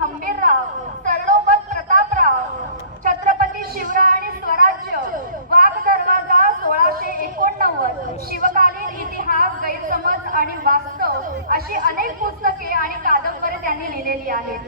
हंबीरराव, सरनोबत प्रतापराव, छत्रपती शिवराय आणि स्वराज्य, वाघ दरवाजा 1689, शिवकालीन इतिहास, गैरसमज आणि वास्तव अशी अनेक पुस्तके आणि कादंबरी त्यांनी लिहिलेली आहेत.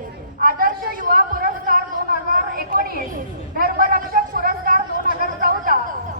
आदर्श युवा पुरस्कार 2019, धर्मरक्षक पुरस्कार 2014,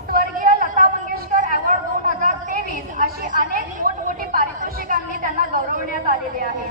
स्वर्गीय लता मंगेशकर अवॉर्ड 2023 अशी अनेक मोठमोठी पारितोषिकांनी त्यांना गौरवण्यात आलेले आहे.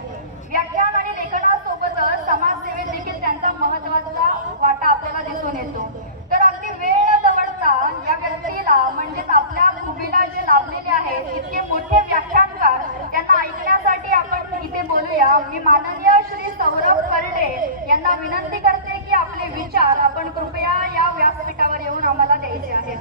व्याख्यान आणि लेखनासोबतच समाजसेवेत देखील त्यांचा महत्त्वाचा वाटा आपल्याला दिसून येतो. तर अगदी वेळ न दवडता या व्यक्तीला म्हणजेच आपल्या भूमीला जे लाभलेले आहेत इतके मोठे व्याख्यानकार त्यांना ऐकण्यासाठी आपण इथे बोलूया. मी माननीय श्री सौरभ कर्डे यांना विनंती करते की आपले विचार आपण कृपया या व्यासपीठावर येऊन आम्हाला द्यायचे आहेत.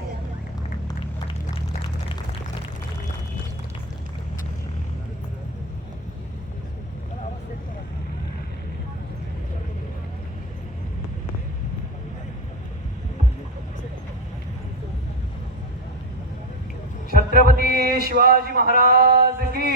छत्रपती शिवाजी महाराज की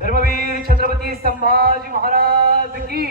धर्मवीर छत्रपती संभाजी महाराज की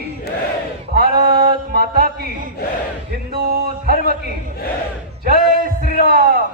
भारत माता की हिंदू धर्म की जय श्रीराम.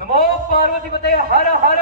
नमो पार्वतीपते हर हर.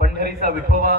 पंढरीचा विठोबा,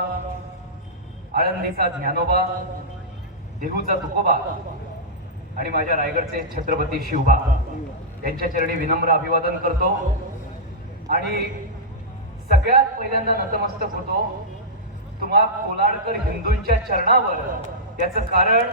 आळंदीचा ज्ञानोबा, देहूचा तुकोबा आणि माझ्या रायगडचे छत्रपती शिवबा यांच्या चरणी विनम्र अभिवादन करतो आणि सगळ्यात पहिल्यांदा नतमस्तक होतो तुम्हा कोलाडकर हिंदूंच्या चरणावर. याचं कारण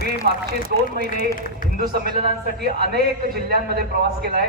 मी मागचे 2 महिने हिंदू संमेलनांसाठी अनेक जिल्ह्यांमध्ये प्रवास केलाय.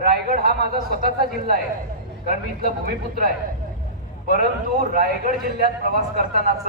रायगड हा माझा स्वतःचा जिल्हा आहे कारण मी इथला भूमिपुत्र आहे. परंतु रायगड जिल्ह्यात प्रवास करतानाच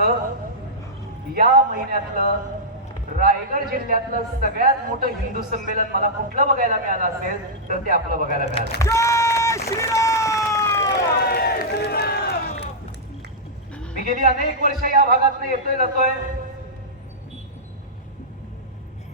या महिन्यातलं रायगड जिल्ह्यातलं सगळ्यात मोठं हिंदू संमेलन मला कुठलं बघायला मिळालं असेल तर ते आपलं बघायला मिळालं. मी गेली अनेक वर्ष या भागात येतोय जातोय.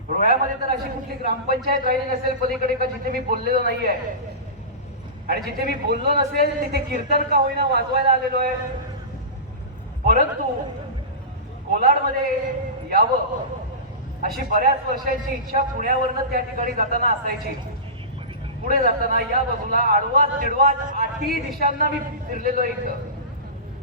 रोह्यामध्ये तर अशी कुठली ग्रामपंचायत राहिली नसेल पलीकडे का जिथे मी बोललेलो नाहीये आणि जिथे मी बोललो नसेल तिथे कीर्तन का होईना वाजवायला आलेलो आहे. परंतु कोलाडमध्ये यावं अशी बऱ्याच वर्षांची इच्छा पुण्यावरनं त्या ठिकाणी जाताना असायची. पुढे जाताना या बाजूला आडवा तिडवा 8 दिशांना मी फिरलेलो इथं.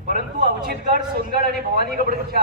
परंतु अवचितगड, सोनगड आणि भवानीगडच्या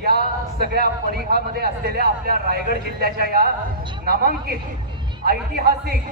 या सगळ्या परिघामध्ये असलेल्या आपल्या रायगड जिल्ह्याच्या या नामांकित ऐतिहासिक,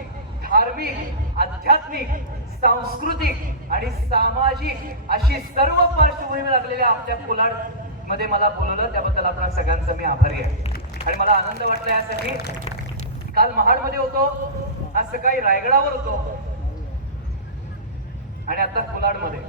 धार्मिक, आध्यात्मिक, सांस्कृतिक आणि सामाजिक अशी सर्व पार्श्वभूमी लागलेल्या आपल्या कोलाड मध्ये मला बोलवलं त्याबद्दल आपल्या सगळ्यांचा मी आभारी आहे आणि मला आनंद वाटला यासाठी. काल महाडमध्ये होतो, आज सकाळी रायगडावर होतो आणि आता कोलाडमध्ये.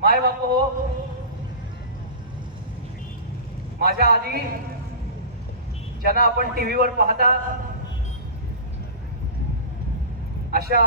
माय बाप हो, माझ्या आधी ज्यांना आपण टीव्हीवर पाहता अशा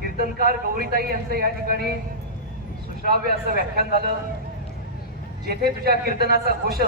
कीर्तनकार गौरीताई यांचं या ठिकाणी सुश्राव्य असं व्याख्यान झालं. जेथे तुझ्या कीर्तनाचा घोष,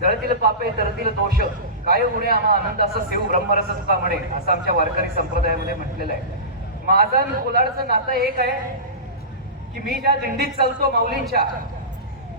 जळतील पापे तरतील दोष, काय उणे आम्हा आनंद असा सेव ब्रह्मरस तुका म्हणे, असं आमच्या वारकरी संप्रदायामध्ये म्हटलेलं आहे. माझा आणि कोलाडचं नातं एक आहे की मी ज्या दिंडीत चालतो माऊलींच्या,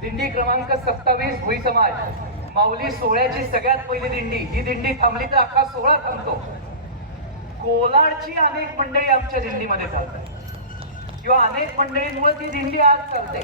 दिंडी क्रमांक 27 भुई समाज, माऊली सोहळ्याची सगळ्यात पहिली दिंडी. ही दिंडी थांबली तर अख्खा सोहळा थांबतो. कोलाडची अनेक मंडळी आमच्या दिंडीमध्ये चालतात किंवा अनेक मंडळींमुळे ती दिंडी आज चालते.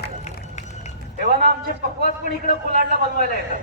तेव्हा ना आमचे पकवास पण इकडे कोलाडला बनवायला येतात.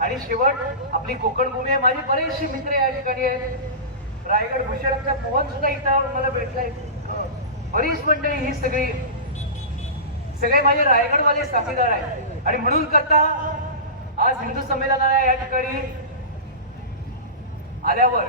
आणि शेवट आपली कोकण भूमी आहे. माझे बरेचसे मित्र या ठिकाणी आहेत. रायगड भूषणाचा मोहन सुद्धा इथं मला भेटलाय. बरीच मंडळी ही सगळे माझे रायगडवाले साथीदार आहेत. आणि म्हणून करता आज हिंदू संमेलनाला या ठिकाणी आल्यावर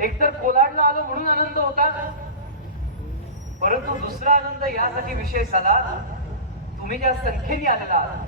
एकतर कोलाडला आलो म्हणून आनंद होता, परंतु दुसरा आनंद यासाठी विशेष झाला तुम्ही ज्या संख्येने आलेला आहात.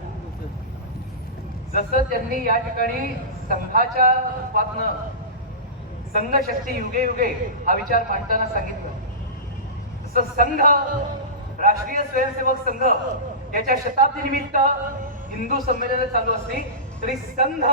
जसं त्यांनी या ठिकाणी संघाच्या रूपातनं संघ शक्ती युगे युगे हा विचार मांडताना सांगितलं, तसं संघ, राष्ट्रीय स्वयंसेवक संघ याच्या शताब्दी निमित्त हिंदू संमेलन चालू असली तरी संघ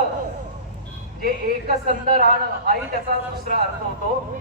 जे एकसंध राहणं हाही त्याचा दुसरा अर्थ होतो.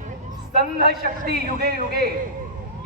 संघ शक्ती युगे युगे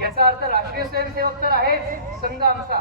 याचा अर्थ राष्ट्रीय स्वयंसेवक तर आहेच संघ आमचा,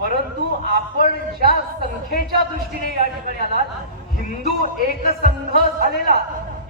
परंतु आपण ज्या संख्येच्या दृष्टीने या ठिकाणी आलात, हिंदू एकसंघ झालेला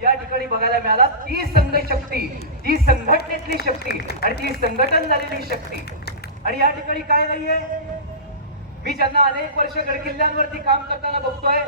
या ठिकाणी बघायला मिळाला. ती संघ शक्ती, ती संघटनेतली शक्ती आणि ती संघटन झालेली शक्ती. आणि या ठिकाणी काय नाहीये, मी ज्यांना अनेक वर्ष गडकिल्ल्यांवरती काम करताना बघतोय,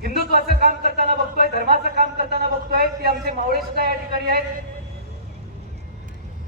हिंदुत्वाचं काम करताना बघतोय, धर्माचं काम करताना बघतोय, ते आमचे मावळे सुद्धा या ठिकाणी आहेत.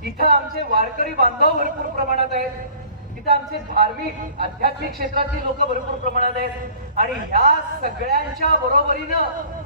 इथं आमचे वारकरी बांधव भरपूर प्रमाणात आहेत, इथं आमचे धार्मिक आध्यात्मिक क्षेत्रातली लोक भरपूर प्रमाणात आहेत. आणि ह्या सगळ्यांच्या बरोबरीनं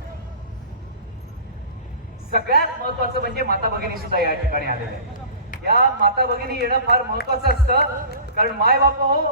सगळ्यात महत्वाचं म्हणजे माता भगिनी सुद्धा या ठिकाणी आलेल्या आहेत. या माता भगिनी येणं फार महत्वाचं असतं, कारण माय बाप हो,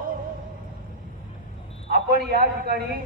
आपण या ठिकाणी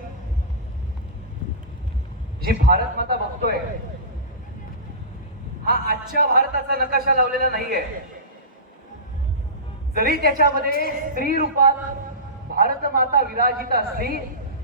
जी भारत माता बघतोय, हा आजच्या भारताचा नकाशा लावलेला नाहीये. जरी त्याच्यामध्ये स्त्री रूपात भारत माता विराजित असली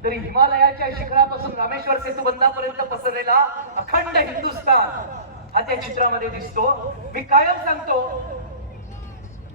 तरी हिमालयाच्या शिखरापासून रामेश्वर सेतुबंधापर्यंत पसरलेला अखंड हिंदुस्थान हा त्या चित्रामध्ये दिसतो. मी कायम सांगतो,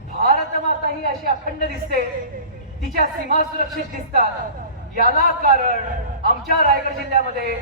भारत माता ही अशी अखंड दिसते, तिच्या सीमा सुरक्षित दिसतात. याला कारण आमच्या रायगड जिल्ह्यामध्ये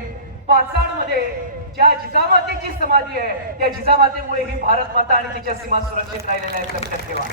पाचाडमध्ये ज्या जिजामातेची समाधी आहे, त्या जिजामातेमुळे ही भारत माता आणि तिच्या सीमा सुरक्षित राहिलेल्या आहेत. लक्षात ठेवा.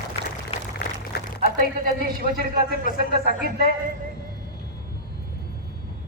आता इथे त्यांनी शिवचरित्राचे प्रसंग सांगितले,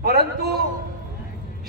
परंतु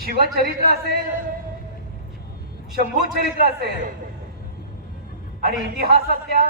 शिवचरित्र असेल, शंभू चरित्र असेल आणि इतिहासातल्या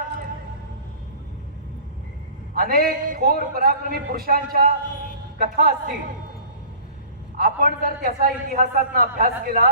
अनेक थोर पराक्रमी पुरुषांच्या कथा असतील, आपण जर त्याचा इतिहासातनं अभ्यास केला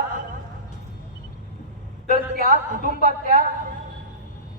तर त्या कुटुंबातल्या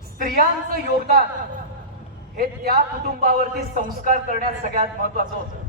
स्त्रियांचं योगदान हे त्या कुटुंबावरती संस्कार करण्यात सगळ्यात महत्वाचं होतं.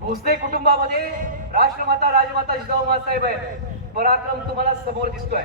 भोसले कुटुंबामध्ये राष्ट्रमाता राजमाता जिजाऊ माँसाहेब आहेत, पराक्रम तुम्हाला समोर दिसतोय.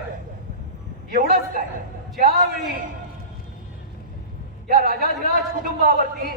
एवढंच काय, ज्यावेळी या राजाधिराज कुटुंबावरती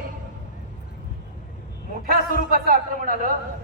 मोठ्या स्वरूपाचं आक्रमण आलं,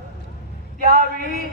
त्यावेळी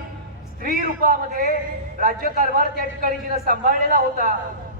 स्त्री रूपामध्ये राज्यकारभार त्या ठिकाणी जिने सांभाळलेला होता,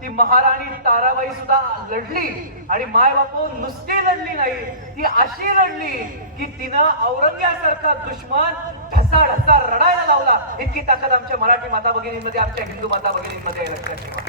ती महाराणी ताराबाई सुद्धा लढली. आणि मायबापो नुसती लढली नाही, ती अशी लढली की तिनं औरंग्यासारखा दुश्मन ढसा ढसा रडायला लावला. इतकी ताकद आमच्या मराठी माता भगिनींमध्ये, आमच्या हिंदू माता भगिनींमध्ये. लक्षात ठेवा.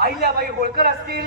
अहिल्याबाई होळकर असतील,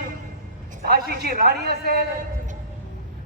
झाशीची राणी असेल,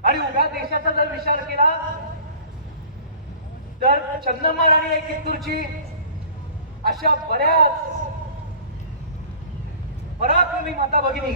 आणि उभ्या देशाचा जर विचार केला तर चन्नम्मा राणी आहे कित्तूरची, अशा बऱ्याच पराक्रमी माता भगिनी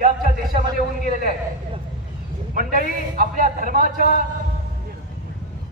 या आमच्या देशामध्ये येऊन गेलेल्या आहेत. मंडळी, आपल्या धर्माच्या,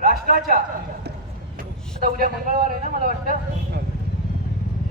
राष्ट्राच्या, आता उद्या मंगळवार आहे ना, मला वाटतं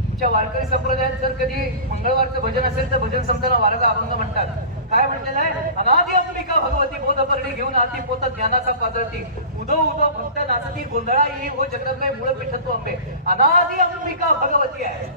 तुमच्या वारकरी संप्रदायात जर कधी मंगळवारचं भजन असेल तर भजन संपताना वारगा अभंग म्हणतात. काय म्हटलेलं आहे? अनादि अंबिका भगवती बोधपर्णी घेऊन आती पोत ज्ञानाचा पाजळती, उदो उदो भक्त नाचती गोंधळा येई हो जगदंबे मूळ पिठतो अंबे. अनादि अंबिका भगवती आहे,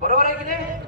बरोबर आहे की नाही?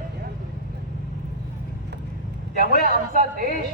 त्यामुळे आमचा देश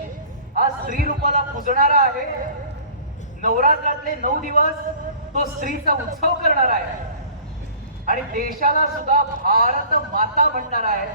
हा स्त्री रूपाला पूजणारा आहे. नवरात्रातले 9 दिवस तो स्त्रीचा उत्सव करणार आहे आणि देशाला सुद्धा भारत माता म्हणणार आहे.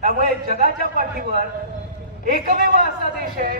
त्यामुळे जगाच्या पाठीवर एकमेव असा देश आहे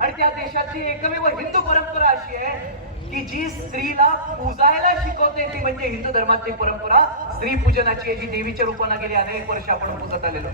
आणि त्या देशातली एकमेव हिंदू परंपरा अशी आहे की जी स्त्रीला पूजायला शिकवते, ती म्हणजे हिंदू धर्मातली परंपरा स्त्री पूजनाची आहे, जी देवीच्या रूपाने गेली अनेक वर्ष आपण पूजत आलेलो.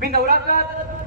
मी नवरात्रात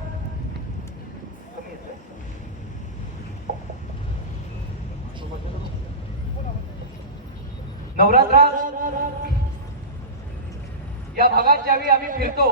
या भागात ज्यावेळी आम्ही फिरतो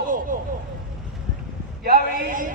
त्यावेळी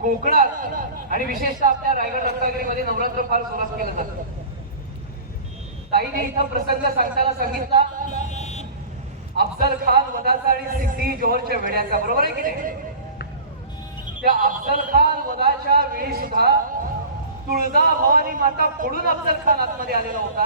कोकणात आणि विशेषतः आपल्या रायगड रत्नागिरीमध्ये नवरात्र फार जोरात केलं जातं. ताईने इथं प्रसंग सांगताना सांगितला अफजल खान वधाचा आणि सिद्धी जोहरच्या वेड्याचा, बरोबर आहे की नाही? त्या अफजल खान वधाच्या वेळी सुद्धा तुळजा भवानी माता फोडून अफजल खान आतमध्ये आलेला होता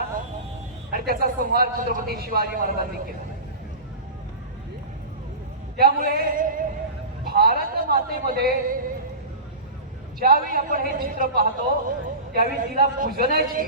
आणि त्याचा संहार छत्रपती शिवाजी महाराजांनी केला. त्यामुळे भारत मातेमध्ये ज्यावेळी आपण हे चित्र पाहतो त्यावेळी तिला पूजण्याची,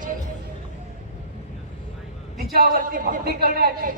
तिच्यावरती भक्ती करण्याची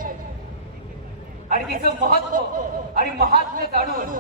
आणि तिचं महत्व आणि महात्म्य जाणून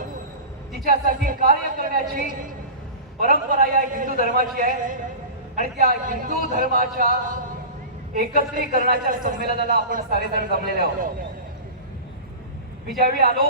तिच्यासाठी कार्य करण्याची परंपरा या हिंदू धर्माची आहे. आणि त्या हिंदू धर्माच्या एकत्रीकरणाच्या संमेलनाला आपण सारेजण जमलेले आहोत. मी ज्यावेळी आलो,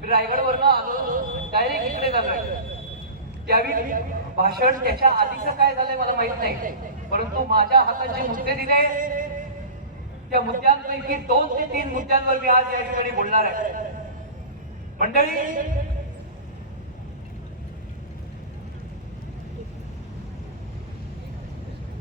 मी रायगडवरनं आलो, डायरेक्ट इकडे झालोय, त्यावेळी भाषण त्याच्या आधीचं काय झालंय मला माहित नाही, परंतु माझ्या हातात जे मुद्दे दिले त्या मुद्द्यांपैकी 2 ते 3 मुद्द्यांवर मी आज या ठिकाणी बोलणार आहे. मंडळी,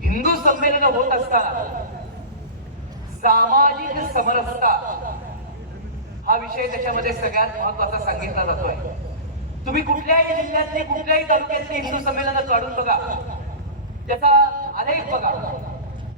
हिंदू संमेलन होत असताना सामाजिक समरसता हा विषय त्याच्यामध्ये सगळ्यात महत्वाचा सांगितला जातोय. तुम्ही कुठल्याही जिल्ह्यातली कुठल्याही तालुक्यातली हिंदू संमेलन काढून बघा, त्याचा आलेख बघा.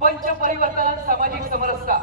पंच परिवर्तन सामाजिक समरसता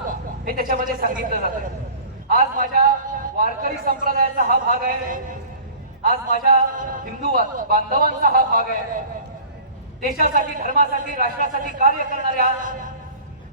हे त्याच्यामध्ये सांगितलं जातं. आज माझ्या वारकरी संप्रदायाचा हा भाग आहे, आज माझ्या हिंदू बांधवांचा हा भाग आहे. देशासाठी, धर्मासाठी, राष्ट्रासाठी कार्य करणाऱ्या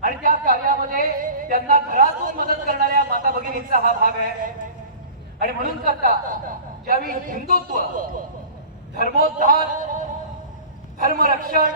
आणि त्या कार्यामध्ये त्यांना घरातून मदत करणाऱ्या माता भगिनींचा हा भाग आहे. आणि म्हणून करता ज्यावेळी हिंदुत्व, धर्मोद्धार, धर्मरक्षण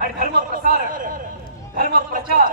आणि धर्मप्रसारण, धर्मप्रचार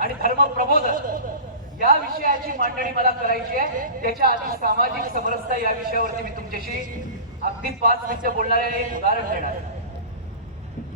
आणि धर्मप्रबोधन या विषयाची मांडणी मला करायची आहे, त्याच्या आधी सामाजिक समरसता या विषयावरती मी तुमच्याशी अगदी 5 मिनिटं बोलणारे एक उदाहरण देणार.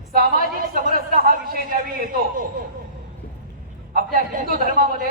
सामाजिक समरसता हा विषय ज्यावेळी येतो आपल्या हिंदू धर्मामध्ये,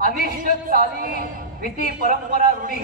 अनिष्ट चाली, रीती, परंपरा, रूढी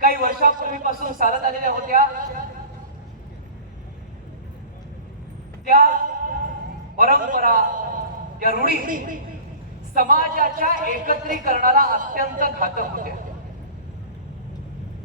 काही वर्षापूर्वीपासून चालत आलेल्या होत्या. त्या परंपरा, त्या रूढी समाजाच्या एकत्रीकरणाला अत्यंत घातक होत्या.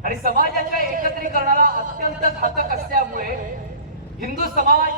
आणि समाजाच्या एकत्रीकरणाला अत्यंत घातक असल्यामुळे हिंदू समाज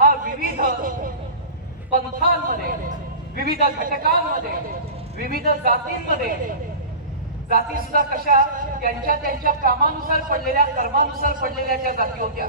हा विविध पंथांमध्ये, विविध घटकांमध्ये, विविध जातींमध्ये, जाती सुद्धा कशा त्यांच्या त्यांच्या कामानुसार पडलेल्या, कर्मानुसार पडलेल्या ज्या जाती होत्या,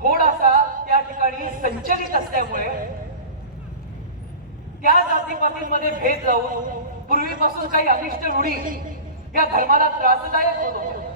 थोडासा त्या ठिकाणी संचलित असल्यामुळे त्या जातीपातींमध्ये भेद लावून पूर्वीपासून काही अनिष्ट रूढी या धर्माला त्रासदायक होत होत्या.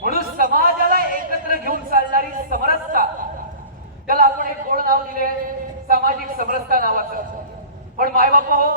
म्हणून समाजाला एकत्र घेऊन चालणारी समरसता, त्याला आपण एक गोड नाव दिले, सामाजिक समरसता नावाचं. पण मायबापा हो,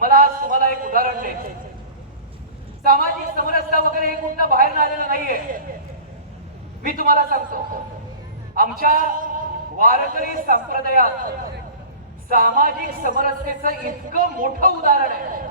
मला आज तुम्हाला एक उदाहरण द्यायचं. सामाजिक समरसता वगैरे हे कुठं बाहेर आलेलं नाहीये. मी तुम्हाला सांगतो, आमच्या वारकरी संप्रदायात सामाजिक समरसतेचं इतकं मोठं उदाहरण आहे,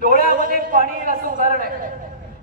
डोळ्यामध्ये पाणी येईल असं उदाहरण आहे.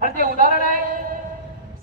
आणि ते उदाहरण आहे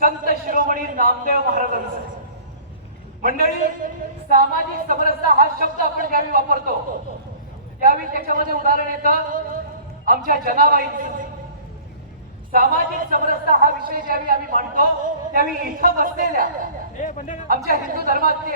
संत शिरोमणी नामदेव महाराजांचं. मंडळी, सामाजिक समरसता हा शब्द आपण ज्यावेळी वापरतो त्यावेळी त्याच्यामध्ये उदाहरण येतं आमच्या जनाबाईंचं. सामाजिक समरसता हा विषय ज्यावेळी आम्ही मांडतो त्यावेळी इथं बसलेल्या आमच्या हिंदू धर्मातली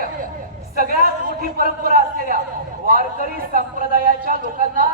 सगळ्यात मोठी परंपरा असलेल्या वारकरी संप्रदायाच्या लोकांना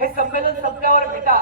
हे संमेलन संपल्यावर भेटा.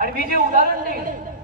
आणि मी जे उदाहरण देईन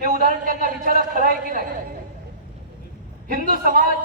ते उदाहरण त्यांना विचारा खरं आहे की नाही. हिंदू समाज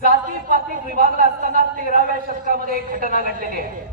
जातीपातीत विभागला असताना 13व्या शतकामध्ये एक घटना घडलेली आहे.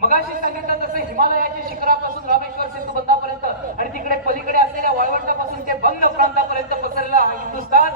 मगाशी सांगितलं तसं हिमालयाच्या शिखरापासून रामेश्वर सेतू बंधापर्यंत आणि तिकडे पलीकडे असलेल्या वाळवंटापासून ते बंग प्रांतापर्यंत पसरलेला हा हिंदुस्थान,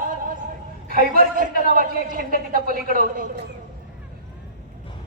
खैबर खिंड नावाची एक खिंड तिथं पलीकडे होती.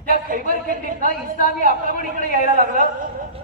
त्या खैबर खिंडीतनं इस्लामी आक्रमण इकडे यायला लागलं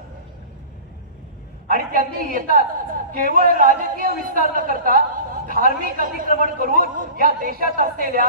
आणि त्यांनी येतात केवळ राजकीय विस्तार न करता धार्मिक अतिक्रमण करून या देशात असलेल्या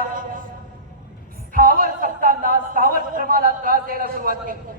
स्थावर सत्तांना, स्थावर क्रमाला त्रास द्यायला सुरुवात केली.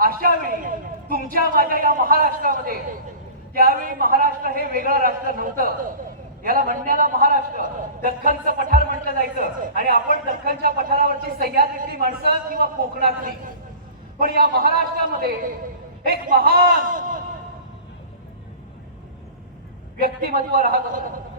अशा वेळी तुमच्या माझ्या या महाराष्ट्रामध्ये, त्यावेळी महाराष्ट्र हे वेगळं राष्ट्र नव्हतं, याला म्हणण्याला महाराष्ट्र, दख्खनचं पठार म्हटलं जायचं. आणि आपण दख्खनच्या पठारावरची सह्याद्रीतली माणसं किंवा कोकणातली. पण या महाराष्ट्रामध्ये एक महान व्यक्तिमत्व राहत होतं.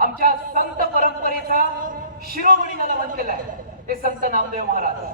आमच्या संत परंपरेचा शिरोमणी त्याला म्हटलेला आहे, ते संत नामदेव महाराज.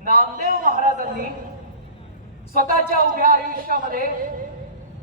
नामदेव महाराजांनी स्वतःच्या उभ्या आयुष्यामध्ये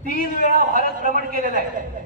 3 वेळा भारत भ्रमण केलेलं आहे.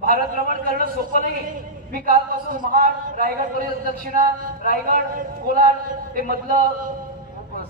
भारत भ्रमण करणं सोपं नाही. मी कालपासून महाड रायगड पर्यंत दक्षिणा रायगड कोलाड ते मधलं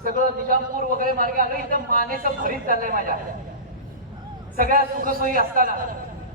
सगळं निजामपूर वगैरे मार्गे आलो. इथं मानेचं भरीत चाललंय माझ्या सगळ्या सुखसोयी असताना.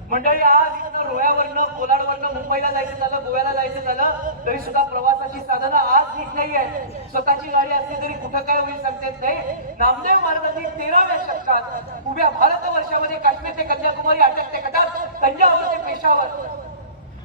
मंडळी आज इथं रोह्यावरनं कोलाडवरनं मुंबईला जायचं झालं गोव्याला जायचं झालं तरी सुद्धा प्रवासाची साधनं आज नीट नाही आहे. स्वतःची गाडी असली तरी कुठं काय होईल सांगता येत नाही. नामदेव महाराजांनी 13व्या शतकात उभ्या भारतवर्षामध्ये काश्मीर ते कन्याकुमारी अटक ते कटार तंजावर ते पेशावर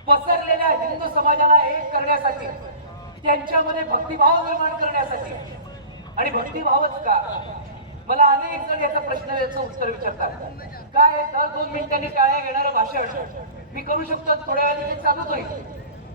पसरलेल्या हिंदू समाजाला एक करण्यासाठी त्यांच्यामध्ये भक्तिभाव निर्माण करण्यासाठी. आणि भक्तिभावच का मला अनेक जण याचा प्रश्न याचं उत्तर विचारतात. काय दर 2 मिनिटांनी टाळ्या घेणारं भाषण मी करू शकतो थोड्या वेळाने ते चालूच होईल.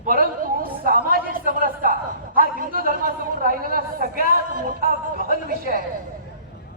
परंतु सामाजिक समरसता हा हिंदू धर्मासमोर राहिलेला सगळ्यात मोठा गहन विषय आहे.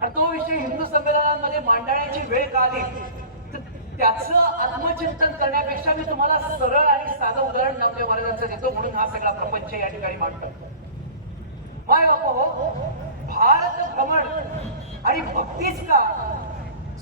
आणि तो विषय हिंदू संमेलनांमध्ये मांडण्याची वेळ का आली तर त्याचं आत्मचिंतन करण्यापेक्षा मी तुम्हाला सरळ आणि साधं उदाहरण नामदेव महाराजांचं देतो म्हणून हा सगळा प्रपंच या ठिकाणी मांडतो. माय बापा हो, भारत भ्रमण आणि भक्तीच का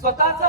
स्वतःचं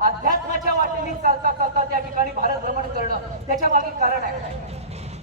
अध्यात्माच्या वाटेने चालता चालता त्या ठिकाणी भारत भ्रमण करणं त्याच्या मागे कारण आहे.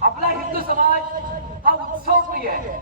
आपला हिंदू समाज हा उत्सवप्रिय आहे.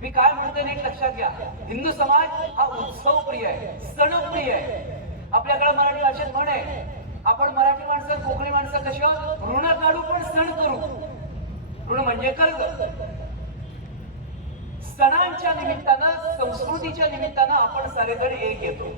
मी काय म्हणतोय नीट लक्षात घ्या. हिंदू समाज हा उत्सवप्रिय आहे, सणप्रिय आहे. आपल्याकडे मराठी भाषेत म्हण आहे, आपण मराठी माणसं कोकणी माणसं कशी ऋण काढू पण सण करू. ऋण म्हणजे कर्ज. सणांच्या निमित्तानं संस्कृतीच्या निमित्तानं आपण सारेजण एक येतो.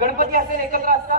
गणपती असेल एकत्र असता,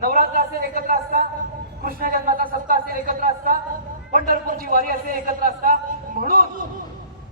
नवरात्र असेल एकत्र असता, कृष्ण जन्माचा सप्ताह असेल एकत्र असता, पंढरपूरची वारी असेल एकत्र असता. म्हणून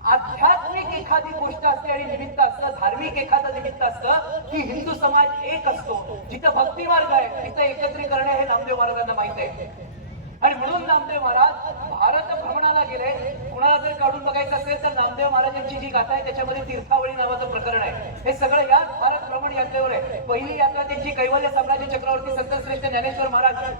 आध्यात्मिक एखादी गोष्ट असते आणि निमित्त असतं, धार्मिक एखादं निमित्त असतं की हिंदू समाज एक असतो. जिथं भक्ती मार्ग आहे तिथं एकत्रीकरण हे नामदेव महाराजांना माहित आहे. आणि म्हणून नामदेव महाराज भारत भ्रमणाला गेले. कुणाला जर काढून बघायचं असेल तर नामदेव महाराजांची जी गाथा आहे त्याच्यामध्ये तीर्थावळी नावाचं प्रकरण आहे. हे सगळं याच भारत भ्रमण यात्रेवर आहे. पहिली यात्रा त्यांची कैवल्य साम्राज्य चक्रवर्ती संत श्रेष्ठ ज्ञानेश्वर महाराज,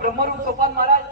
ब्रह्मरूप सोपान महाराज,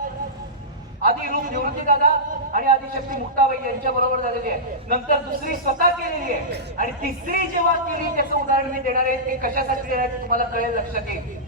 आदी रूप निवृत्ती दादा आणि आदिशक्ती मुक्ताबाई यांच्या बरोबर झालेली आहे. नंतर दुसरी स्वतः केलेली आहे आणि तिसरी जेव्हा केली त्याचं उदाहरण मी देणार आहे. ते कशासाठी देणार आहे तुम्हाला कळेल, लक्षात येईल.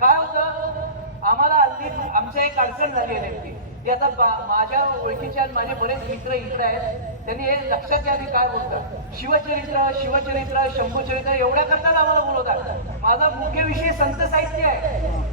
काय होतं, आम्हाला हल्ली आमच्या एक अडचण झाली आहे नेमकी. ती आता माझ्या ओळखीचे आणि माझे बरेच मित्र इकडे आहेत, त्यांनी हे लक्षात घ्या मी काय बोलतात. शिवचरित्र शंभूचरित्र एवढ्या करताना आम्हाला बोलवतात. माझा मुख्य विषय संत साहित्य आहे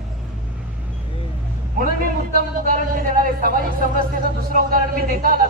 म्हणून मी मुद्दाम उदाहरण ते देणार आहे. सामाजिक समरसतेचं दुसरं उदाहरण मी देता आला.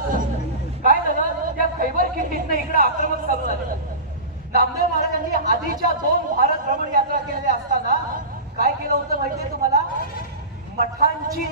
काय झालं, त्या खैबर खिंडीतनं इकडे आक्रमक चालू झाले. नामदेव महाराजांनी आधीच्या 2 भारत भ्रमण यात्रा केलेल्या असताना काय केलं होतं माहितीये तुम्हाला, मठांची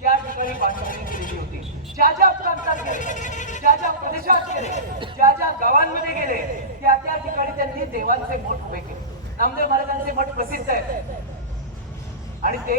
त्या ठिकाणी बांधणी केलेली होती. ज्या ज्या प्रांतात गेले, ज्या ज्या प्रदेशात गेले, ज्या ज्या गावांमध्ये गेले त्या त्या ठिकाणी त्यांनी देवांचे मठ उभे केले. नामदेव महाराजांचे मठ प्रसिद्ध आहेत आणि ते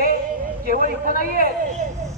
केवळ इथं नाहीये.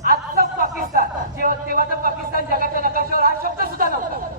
आजचं पाकिस्तान, तेव्हा तर पाकिस्तान जगाच्या नकाशावर हा शब्द सुद्धा नव्हता.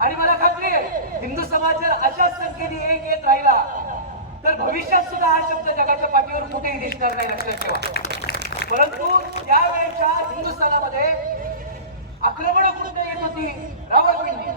आणि मला खात्री आहे हिंदू समाज जर अशाच संख्येने एक येत राहिला तर भविष्यात सुद्धा हा शब्द जगाच्या पाठीवर कुठेही दिसणार नाही, लक्षात ठेवा. परंतु त्यावेळेच्या हिंदुस्थानामध्ये आक्रमण कुठे येत होती, रावळपिंडी,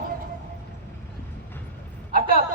अटक,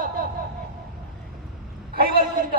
खैबर खिंड,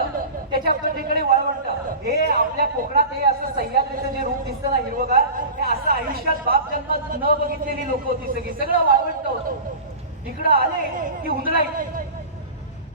त्याच्या पलीकडे वाळवंट. हे आपल्या कोकणात हे असं सह्याद्रीचं जे रूप दिसतं ना हिरवगार, हे असं आयुष्यात बाप जन्मात न बघितलेली लोक होती सगळी. सगळं वाळवंट होतं. इकडं आले की हुंदराई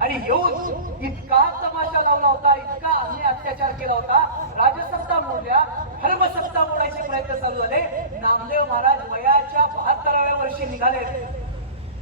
आणि येऊन इतका तमाशा लावला होता, इतका अन्याय अत्याचार केला होता. राजसत्ता मोडल्या, धर्मसत्ता मोडायचे प्रयत्न चालू झाले. नामदेव महाराज वयाच्या 72व्या वर्षी निघाले.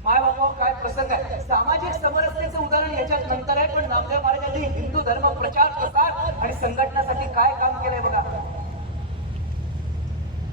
माय बाबा काय प्रसंग आहे. सामाजिक समरसतेचं उदाहरण याच्यात नंतर आहे, पण नामदेव महाराजांनी हिंदू धर्म प्रचार प्रसार आणि संघटनासाठी काय काम केलंय बघा.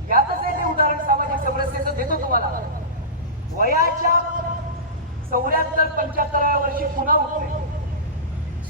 यातच आहे ते उदाहरण सामाजिक समरसतेचं, देतो तुम्हाला. वयाच्या 74-75व्या वर्षी पुन्हा उठले.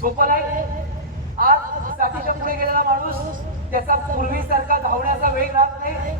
सोपं नाही. आज साथीच्या पुढे गेलेला माणूस त्याचा पूर्वीसारखा धावण्याचा वेग राहत नाही.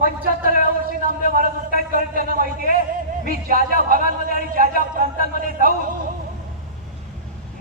75व्या वर्षी नामदेव महाराज उठतायत, कारण त्यांना माहिती आहे मी ज्या ज्या भागांमध्ये आणि ज्या ज्या प्रांतांमध्ये जाऊन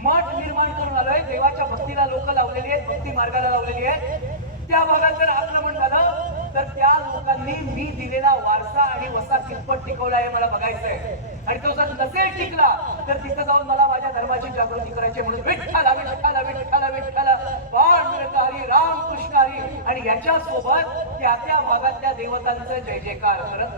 मठ निर्माण करून आलोय, देवाच्या भक्तीला लोक लावलेली आहेत, भक्ती मार्गाला लावलेली आहेत. त्या भागात जर आक्रमण झालं तर त्या लोकांनी मी दिलेला वारसा आणि वसा कितपत टिकवला हे मला बघायचं आहे. आणि तो जर नसेल टिकला तर तिथं जाऊन मला माझ्या धर्माची जागृती करायची. म्हणून विठ्ठल विठ्ठल विठ्ठल विठ्ठल पांडुरंग हरी रामकृष्ण हरी आणि याच्या सोबत त्या त्या भागातल्या देवतांचं जय जयकार करत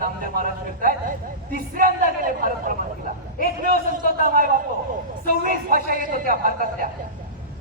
नामदेव महाराज फिरतायत. तिसऱ्यांदा गेले भारत भ्रमण केला. एकमेव संत होता माय बापो. 26 भाषा येत होत्या भारतातल्या.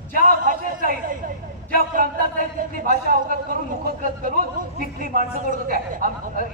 ज्या भाषेत जाईल ज्या प्रांतात जाईल तिथली भाषा अवगत करून मुखोद्गत करून तिथली माणसं करत होत्या.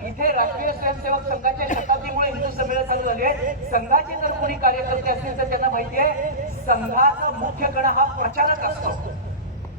इथे राष्ट्रीय स्वयंसेवक संघाच्या शताब्दीमुळे हिंदू संमेलन चालू झाले. संघाचे जर कोणी कार्यकर्ते असतील तर त्यांना माहिती आहे संघाचा मुख्य कणा हा प्रचारक असतो.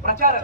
प्रचारक.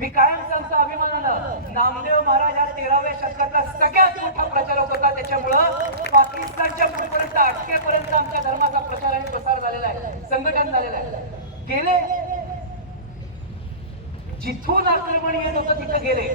मी कायम सांगतो अभिमानानं नामदेव महाराज हा 13व्या शतकातला सगळ्यात मोठा प्रचारक होता. त्याच्यामुळं पाकिस्तानच्या पुढपर्यंत अटकेपर्यंत आमच्या धर्माचा प्रचार आणि प्रसार झालेला आहे. संघटन झालेलं आहे. गेले जिथून आक्रमण येत होतं तिथं गेले.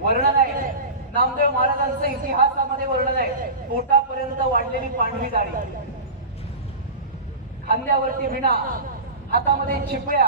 वर्णन आहे नामदेव महाराजांचं इतिहासामध्ये वर्णन आहे. पोटापर्यंत वाढलेली पांढरी दाढी, खांद्यावरती विणा, हातामध्ये चिपळ्या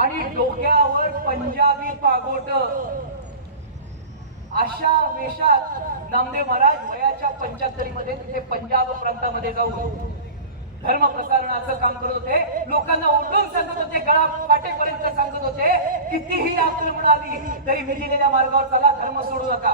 आणि डोक्यावर पंजाबी पागोट. अशा वेशात नामदेव महाराज वयाच्या 75 मध्ये तिथे पंजाब प्रांतामध्ये जाऊन धर्म प्रसारणाचं काम करत होते. लोकांना ओरडून सांगत होते, गळा फाटेपर्यंत सांगत होते, कितीही आक्रमण आली तरी मी दिलेल्या मार्गावर चला, धर्म सोडू नका.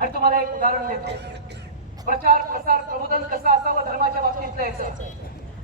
आणि तुम्हाला एक उदाहरण देतो. प्रचार प्रसार प्रबोधन कसं असावं धर्माच्या बाबतीत यायचं.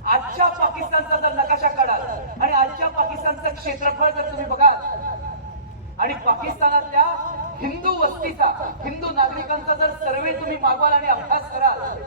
आजच्या पाकिस्तानचा जर नकाशा काढाल आणि आजच्या पाकिस्तानचं क्षेत्रफळ जर तुम्ही बघाल आणि पाकिस्तानातल्या हिंदू वस्तीचा हिंदू नागरिकांचा जर सर्वे तुम्ही मागवाल आणि अभ्यास कराल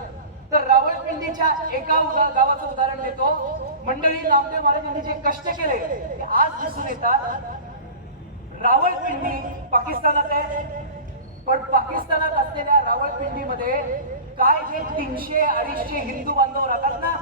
तर रावळपिंडीच्या एका गावाचं उदाहरण देतो. मंडळी नामदेव महाराज यांनी जे कष्ट केले ते आज दिसून येतात. रावळपिंडी पाकिस्तानात आहे पण पाकिस्तानात असलेल्या रावळपिंडीमध्ये काय जे 300-250 हिंदू बांधव राहतात ना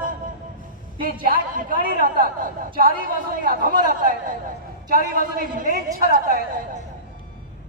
ते ज्या ठिकाणी राहतात चारी बाजूने अधम राहत आहेत, चारी बाजूने म्लेच्छ राहत आहेत.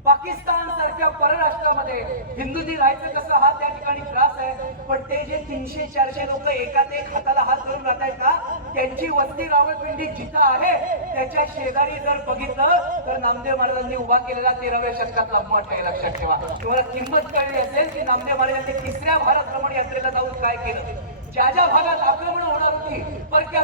पाकिस्तान सारख्या परराष्ट्रामध्ये हिंदूंनी राहायचं कसं हा त्या ठिकाणी त्रास आहे. पण ते जे 300-400 लोक एकात एक हाताला हात धरून राहत आहेत ना त्यांची वस्ती रावळपिंडी जिथं आहे त्याच्या शेजारी जर बघितलं तर नामदेव महाराजांनी उभा केलेला 13व्या शतकातला मठ आहे. लक्षात ठेवा. तुम्हाला किंमत कळली असेल की नामदेव महाराजांनी तिसऱ्या भारत भ्रमण यात्रेला जाऊन काय केलं. ज्या ज्या भागात आक्रमण होणार होती परक्या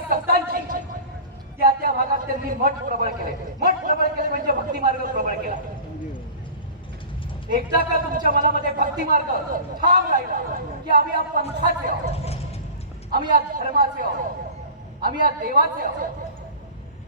सत्तांची त्या त्या भागात त्यांनी मठ प्रबळ केले. मठ प्रबळ केले म्हणजे भक्ती मार्ग प्रबळ केला. एकदा का तुमच्या मनामध्ये भक्ती मार्ग ठाम राहिला की आम्ही या पंथाचे आहोत, आम्ही या धर्माचे आहोत, आम्ही या देवाचे आहोत,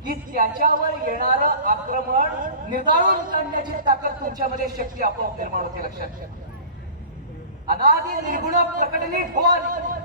की त्याच्यावर येणारं आक्रमण निदाळून काढण्याची ताकद तुमच्यामध्ये शक्ती आपोआप निर्माण होते. लक्षात ठेवा. अनादि निर्गुण प्रकटणी भवानी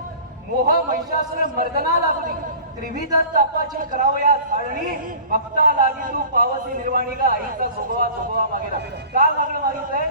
मोह महिषासुर मर्दना लागली त्रिविध तापाची करावया झाडणी भक्ता लागी तू पावसी निर्वाणी गा आईचा जोगवा जोगवा मागेला. का मागणं मागितलंय.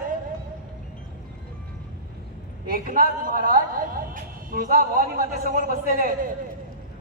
एकनाथ महाराज तुळजाभवानी मातेसमोर बसलेले आहेत.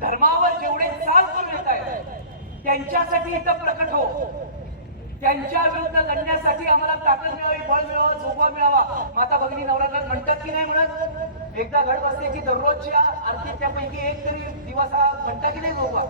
धर्मावर जेवढे चाल करून येत आहेत त्यांच्यासाठी इथं प्रकट हो. त्यांच्या विरुद्ध लढण्यासाठी आम्हाला ताकद मिळावी, बळ मिळावं, जोगवा मिळावा. माता भगिनी नवरात्रात म्हणतात की नाही म्हणत. एकदा घड बसते की दररोजच्या आरतीच्या पैकी एक तरी दिवस हा म्हणता की नाही जोगवा.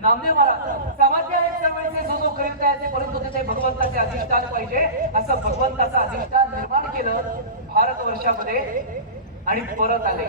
नामदेव महाराज समाध्याय चळवळीचे जो करीत आहे परंतु तिथे भगवंताचे अधिष्ठान पाहिजे असं भगवंताचं अधिष्ठान निर्माण केलं भारतवर्षामध्ये आणि परत आले.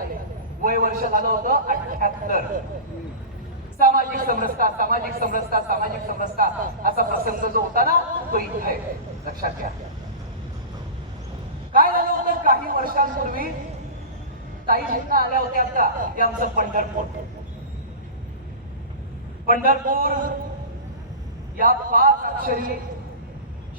वय वर्ष झालं होतं 78. सामाजिक समरसता सामाजिक समरसता सामाजिक समरसता असा प्रसंग जो होता ना तो इथे आहे. लक्षात घ्या. काय झालं होतं काही वर्षांपूर्वी ताईजींना आल्या होत्या. आता हे आमचं पंढरपूर. पंढरपूर या 5 अक्षरी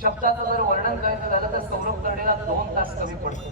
शब्दाचं जर वर्णन करायचं झालं तर सौरभ करण्याला 2 तास कमी पडतो.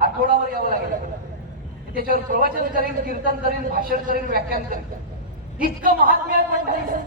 आठवड्यावर यावं लागेल. त्याच्यावर प्रवचन करेन, कीर्तन करेन, भाषण करेन, व्याख्यान करेन. इतकं महात्म्य आहे पंढरीचं.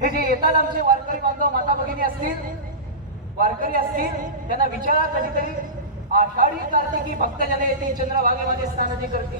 हे जे येतात आमचे वारकरी बांधव माता भगिनी असतील, वारकरी असतील त्यांना विचारा कधीतरी आषाढी कार्तिकी भक्तजन येते चंद्रभागे मध्ये स्नानाची करते.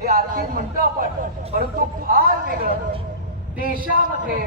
हे आरती म्हणतो आपण परंतु फार वेगळं. देशामध्ये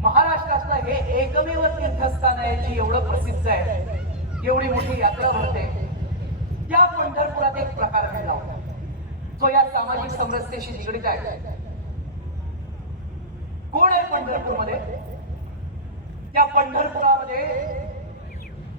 महाराष्ट्रातलं हे एकमेव तीर्थस्थान आहे जी एवढं प्रसिद्ध आहे, एवढी मोठी यात्रा भरते. त्या पंढरपुरात एक प्रकार घडला होता जो या सामाजिक समरसतेशी निगडीत आहे. कोण आहे पंढरपूरमध्ये. त्या पंढरपुरामध्ये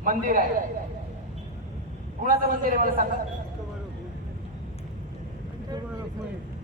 मंदिर आहे. कुणाचं मंदिर आहे मला सांगा?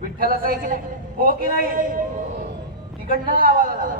विठ्ठलाचं आहे की नाही? हो की नाही? तिकडनं आवाज आला.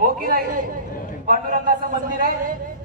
हो की नाही? पांडुरंगाचं मंदिर आहे.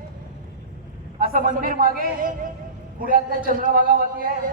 असं मंदिर मागे पुण्यातल्या चंद्रभागावरती आहे.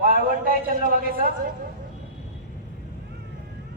वाळवंट आहे चंद्रभागेचं.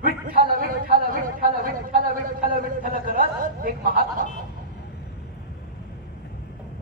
विठ्ठल विठ्ठल विठ्ठल विठ्ठल विठ्ठल विठ्ठल करत एक महात्मा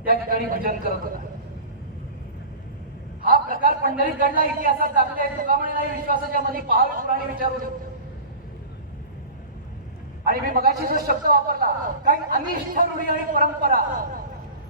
त्या ठिकाणी भजन करत होता. हा प्रकार पंढरीत घडला, इतिहासात दाखले आहे. तुका म्हणे नाही विश्वासाच्या मध्ये पहावे पुराणे विचारू दे. आणि मी मगाशी जो शब्द वापरला, काही अनिष्ठ रूढी आणि परंपरा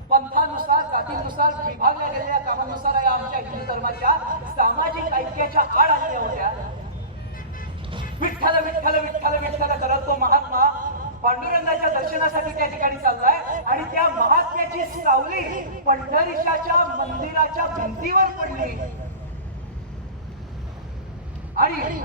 पंथानुसार जातीनुसार विभागल्या गेलेल्या कामानुसार या आमच्या हिंदू धर्माच्या सामाजिक ऐक्याच्या आड आलेल्या होत्या. विठ्ठल विठ्ठल विठ्ठल विठ्ठल करत तो महात्मा पांडुरंगाच्या दर्शनासाठी त्या ठिकाणी चाललाय आणि त्या महात्म्याची सावली पंढरीच्या मंदिराच्या भिंतीवर पडली आणि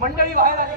मंडळी बाहेर आली.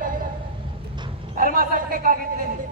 धर्मासाठी का घेतलेली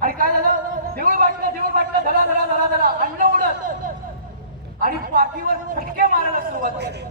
आणि काय झालं? देऊळ वाटलं धरा धरा धरा धरा अन्न उडत आणि पाठीवर फटके मारायला सुरुवात केली.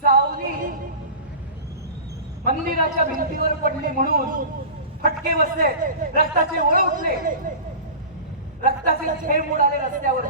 सावली मंदिराच्या भिंतीवर पडली म्हणून फटके बसले, रक्ताचे ओळ उठले, रक्ताचे थेंब उडाले रस्त्यावर.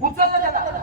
उचललं त्याला.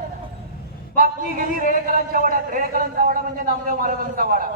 बातमी गेली रेडेकरांच्या वाड्यात. रेडेकरांचा वाडा म्हणजे नामदेव महाराजांचा वाडा.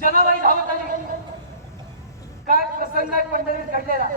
जनाबाई धावत आली. काय प्रसंग आहे पंढरीत घडलेला.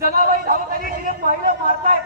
जनाबाई धावत आली. तिने पाहिलं मारताय.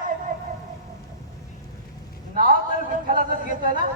नाव तर विठ्ठलाच घेतोय ना,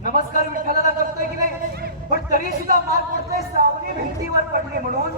नमस्कार विठ्ठलाला करतोय की नाही, पण तरी सुद्धा मार पडतोय. सावली भिंतीवर पडली म्हणून.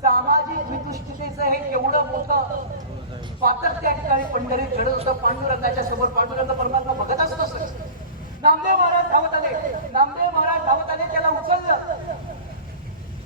सामाजिक वितुष्टतेचं हे केवढं मोठं पातक त्या ठिकाणी पंढरीत घडत होतं. पांडुरंगाच्या समोर पांडुरंग परमात्मा बघत असतो. नामदेव महाराज धावत आले. नामदेव महाराज धावत आले. त्याला उचललं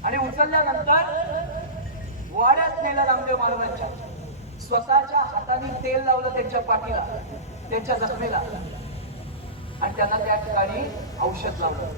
आणि उचलल्यानंतर वाड्यात नेलं नामदेव महाराजांच्या. स्वतःच्या हाताने तेल लावलं त्यांच्या पाठीला, त्यांच्या जखमेला आणि त्यांना त्या ठिकाणी औषध लावलं.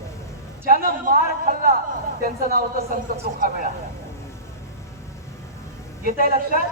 ज्यानं मार खाल्ला त्यांचं नाव होतं संत चोखामेळा. येत आहे लक्षात?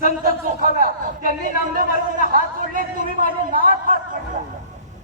संत चोखामेळा. त्यांनी नामदेव महाराजांना हात जोडले. तुम्ही माझे नाथ हात पडला,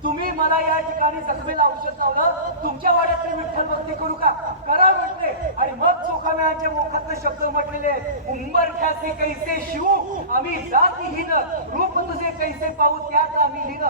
तुम्ही मला या ठिकाणी जखमेला औषध लावलं, तुमच्या वाड्यात मी विठ्ठल भक्ती करू का? करा म्हटले. आणि मग चोखामेळाच्या मुखातले शब्द म्हटलेले, उंबरठ्याचे कैसे शिवू आम्ही जातीहीन, रूप तुझे कैसे पाहू त्यात आम्ही लीन,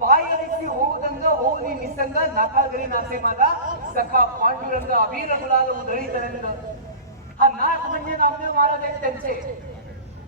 पाय ऐसी होऊ दंग होऊ निसंग, नाका घरी नाचे माझा सखा पांडुरंग, अबीर गुलाल उधळी तरंग. हा नाथ म्हणजे नामदेव महाराज आहेत त्यांचे.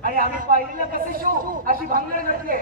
आणि आम्ही पाहिलेलं कसे शिवू अशी भांगड घडली.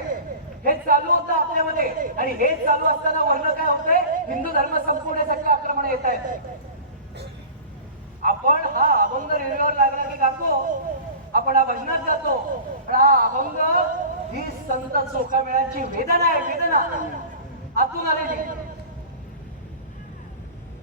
हे चालू होतं आपल्यामध्ये आणि हे चालू असताना वर्ण काय होतंय? हिंदू धर्म संपवण्यासाठी आक्रमण येत आहेत. आपण हा अभंग रेल्वेवर लागला की गातो, आपण हा भजनात जातो, पण हा अभंग ही संत चोखामेळाची वेदना आहे. वेदना आतून आलेली.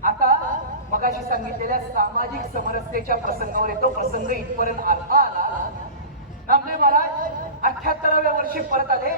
आता मगाशी सांगितलेल्या सामाजिक समरसतेच्या प्रसंगावर येतो. प्रसंग इथपर्यंत आला. नामदेव महाराज 78व्या वर्षी परत आले.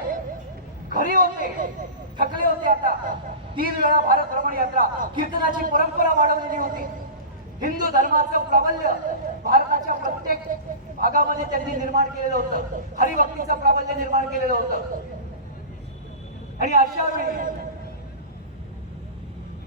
घरी होते, थकले होते. आता 3 वेळा भारत भ्रमण यात्रा, कीर्तनाची परंपरा वाढवलेली होती. हिंदू धर्माचं प्राबल्य भारताच्या प्रत्येक भागामध्ये त्यांनी निर्माण केलेलं होतं. हरिभक्तीचं प्राबल्य निर्माण केलेलं होतं. आणि अशा वेळी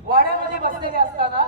वाड्यामध्ये बसलेले असताना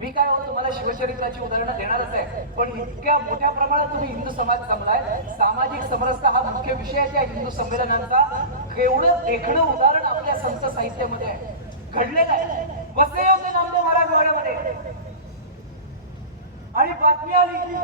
मी काय हो तुम्हाला शिवचरित्राची उदाहरणं देणारच आहे, पण इतक्या मोठ्या प्रमाणात तुम्ही हिंदू समाज जमलाय. सामाजिक समरसता हा मुख्य विषय आहे त्या हिंदू संमेलनांचा. केवढं देखणं उदाहरण आपल्या संत साहित्यामध्ये आहे, घडलेलं आहे. बसले होते नामदेव महाराज वाड्यामध्ये आणि बातमी आली.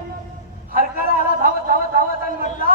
हरकाला आला धावत धावत धावत आणि म्हटला,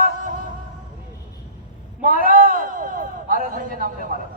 महाराज. महाराज म्हणजे नामदेव महाराज.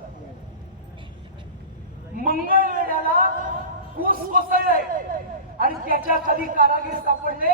मंगळवेढ्याला ऊस कोसळले आणि त्याच्या खाली कारागीर सापडले.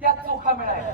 त्या चोखामेळा आहे.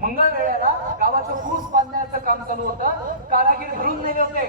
मंगळवेढ्याला गावाचं ऊस बांधण्याचं काम चालू होतं. कारागीर भरून नेले होते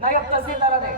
नायब तहसीलदाराने.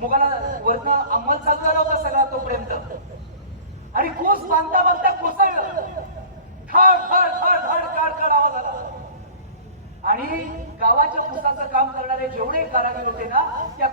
मुघाला वरनं अंमल चालू झाला होता सगळा तोपर्यंत. आणि ऊस बांधता बांधता कोसळलं. खाड खाड खाड खाड काड काड आवाज आला आणि गावाच्या ऊसाचं काम करणारे जेवढे कारागीर होते ना, त्या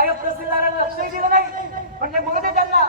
नायब तहसीलदारांना लक्षही दिलं नाही. म्हणजे मग ते त्यांना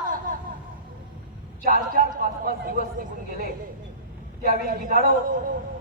4-4, 5-5 दिवस निघून गेले. त्यावेळी गिधाडो,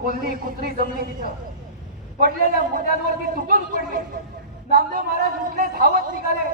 कोल्ही, कुत्री जमली तिथं. पडलेल्या मुर्द्यांवरती तुटून पडले. नामदेव महाराज उठले, धावत निघाले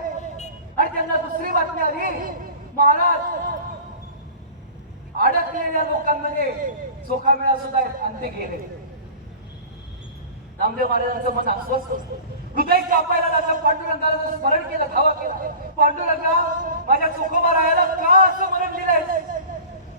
आणि त्यांना दुसरी बातमी आली, महाराज अडकलेल्या लोकांमध्ये चोखामेळा सुद्धा आहेत आणि ते गेले. नामदेव महाराजांचं मन अस्वस्थ, हृदय कापायला लागलं. पांडुरंगाला स्मरण केलं, धावा केला. पांडुरंगा, माझ्या चोखोबा रायाला का असं मरण दिलंय?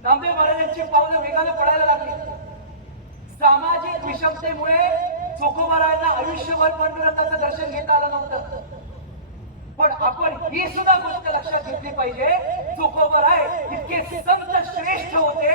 नामदेव महाराजांची पावलं वेगानं पडायला लागली. सामाजिक विषमतेमुळे चोखोबारायांना आयुष्यभर पांडुरंगाचं दर्शन घेता आलं नव्हतं. पण आपण ही सुद्धा गोष्ट लक्षात घेतली पाहिजे, चोखोबाराय इतके संत श्रेष्ठ होते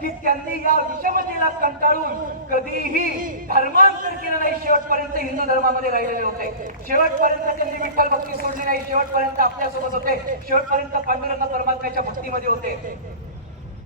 की त्यांनी या विषमतेला कंटाळून कधीही धर्मांतर केलं नाही. शेवटपर्यंत हिंदू धर्मामध्ये राहिलेले होते. शेवटपर्यंत त्यांनी विठ्ठल भक्ती सोडली नाही. शेवटपर्यंत आपल्यासोबत होते. शेवटपर्यंत पांडुरंग परमात्म्याच्या भक्तीमध्ये होते.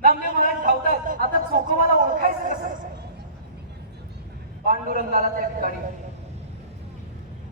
नामदेव महाराज धावतात. आता चोखोबाला ओळखायचं कसं? पांडुरंगाला त्या ठिकाणी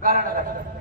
गाणं लागलं.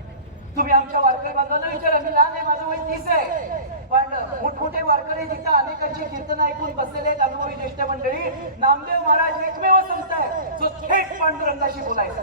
तुम्ही आमच्या वारकरी बांधवांना विचारा, मी लहान आहे, माझं वय 30 आहे. पण मोठमोठे वारकरी जिथं अनेकांची कीर्तन ऐकून बसलेले आहेत, अनुभवी ज्येष्ठ मंडळी. नामदेव महाराज एकमेव संत आहे जो थेट पांडुरंगाशी बोलायचा.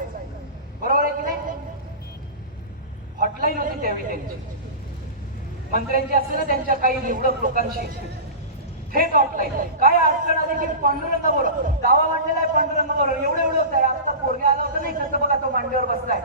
बरोबर आहे की नाही? हॉटलाईन होती त्यावेळी त्यांची, मंत्र्यांची असेल ना, त्यांच्या काही निवडक लोकांशी थेट हॉटलाईन. काय अडचण आली की पांडुरंगा बरोबर दावा मांडलेला आहे, पांडुरंगा बरोबर एवढे होत आहे. आता पोरगे आला होता नाही, कसं बघा तो मांडीवर बसलाय.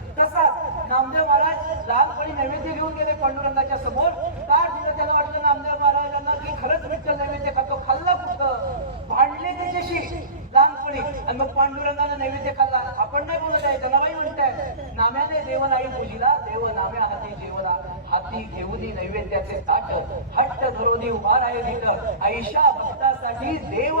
तसा नामदेव महाराज लहानपणी नैवेद्य घेऊन गेले पांडुरंगाच्या समोर. काय तिथं त्याला वाटलं नामदेव महाराजांना की खरंच विठ्ठल नैवेद्य खातो. खाल्ला कुठं, भांडले त्याच्याशी लहानपणी. आणि मग पांडुरंगानं नैवेद्य खाल्ला. आपण नाही बोलत आहे, जनाबाई म्हणताय, नाम्याने देव नाही पूजिला, देव नाम्या हाती जेवला. हाती घेऊनी नैवेद्याचे ताट, हट्ट धरोनी उभा राहे तिथं. ऐशा भक्तासाठी देव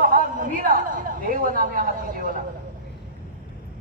हा मुनीला, देव नाम्या हाती जेवला.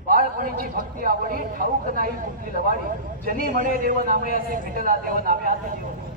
बाळपणीची भक्ती आवडी, ठाऊक नाही कुठली लवाडी. जनी म्हणे देव नामे असे भेटला, देव नामे हाती जेवला.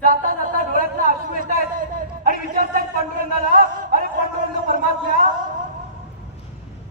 जाता जाता डोळ्यातनं अश्रू येत आहेत आणि विचारतात पांडुरंगाला, अरे पांडुरंग परमात्म्या,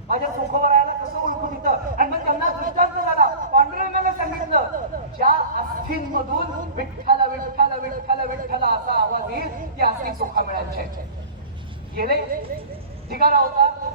माझ्या चोखोबारायाला कसं ओळखू तिथं? आणि मग त्यांना दृष्टांत झाला. पांडुरंगाने सांगितलं, ज्या अस्थींमधून विठ्ठल विठ्ठल विठ्ठल विठ्ठल असा आवाज येईल, त्या अस्थी चोखामेळ्यांच्या गेले. ढिगारा होता,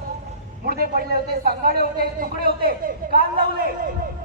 मुर्दे पडले होते, सांगाडे होते, तुकडे होते, कान लावले.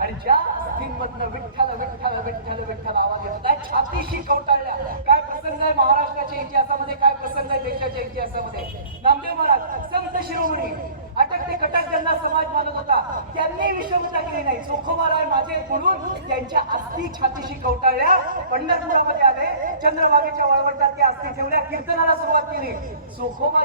आणि ज्या अस्थींमधनं विठ्ठल विठ्ठल विठ्ठल विठ्ठल आवाज येत होता, छातीशी कवटाळल्या. काय प्रसंग आहे महाराष्ट्राच्या इतिहासामध्ये, काय प्रसंग आहे देशाच्या इतिहासामध्ये. नामदेव महाराज संत शिरोमणी, अटक ते कटक ज्यांना समाज मानत होता, त्यांनी विषमता केली नाही. चोखोबाराय माझे म्हणून त्यांच्या अस्थी छातीशी कवटाळल्या. पंढरपुरामध्ये आले, चंद्रभागेच्या वळवंटात त्या अस्थी ठेवल्या, कीर्तनाला सुरुवात केली. चोखोबा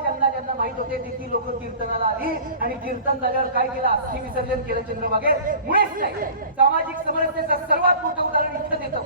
ज्यांना माहित होते ती लोक कीर्तनाला आली आणि कीर्तन झाल्यावर काय केलं? अस्थी विसर्जन केलं चंद्रभागेत. मुळेच नाही. सामाजिक समरसतेचं सर्वात मोठं उदाहरण इथं देतो.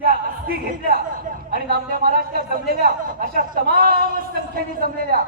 त्या अस्थी घेतल्या आणि नामदेव महाराज त्या जमलेल्या अशा तमाम संख्येने जमलेल्या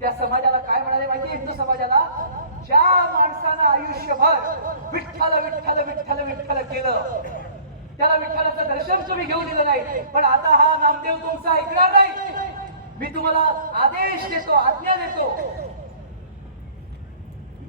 त्या समाजाला काय म्हणाले माहिती? हिंदू समाजाला, ज्या माणसानं आयुष्यभर विठ्ठल विठ्ठल विठ्ठल विठ्ठल केलं, त्याला विठ्ठलाचं दर्शन तुम्ही घेऊ दिलं नाही, पण आता हा नामदेव तुमचा ऐकणार नाही. मी तुम्हाला आदेश देतो, आज्ञा देतो,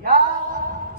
या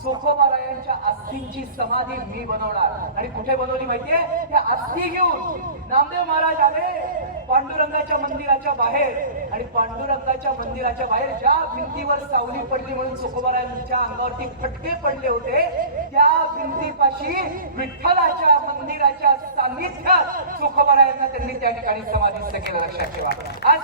चोखोबारायांच्या अस्थींची समाधी मी बनवणार. आणि कुठे बनवली माहितीये? त्या अस्थी घेऊन नामदेव महाराज आले पांडुरंगाच्या मंदिराच्या बाहेर. आणि पांडुरंगाच्या मंदिराच्या बाहेर ज्या भिंतीवर सावली पडली म्हणून चोखोबारायांच्या अंगावरती फटके पडले होते, त्या भिंतीपाशी विठ्ठलाच्या मंदिराच्या सान्निध्यात चोखोबारायांना त्यांनी त्या ठिकाणी समाधीस्थ केलं. लक्षात ठेवा. आज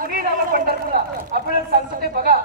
कुणी जावं पंढरपूरला, आपण सांगतो ते बघा.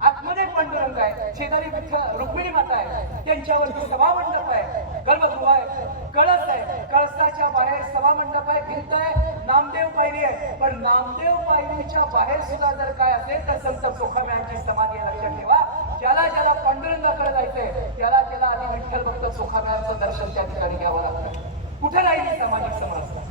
आतमध्ये पांडुरंग आहे, शेजारी रुक्मिणी माता आहे, त्यांच्यावरती सभामंडप आहे, गर्भगृह आहे, कळस आहे, कळसाच्या बाहेर सभामंडप आहे, भिंत आहे, नामदेव पायरी आहे. पण नामदेव पायरीच्या बाहेर सुद्धा जर काय असेल तर संत चोखामेळ्यांची समाधी आहे. लक्षात ठेवा. ज्याला पांडुरंगाकडे जायचंय त्याला आधी विठ्ठल भक्त चोखामेळ्यांचं दर्शन त्या ठिकाणी घ्यावं लागतं. कुठे राहिली सामाजिक समरसता?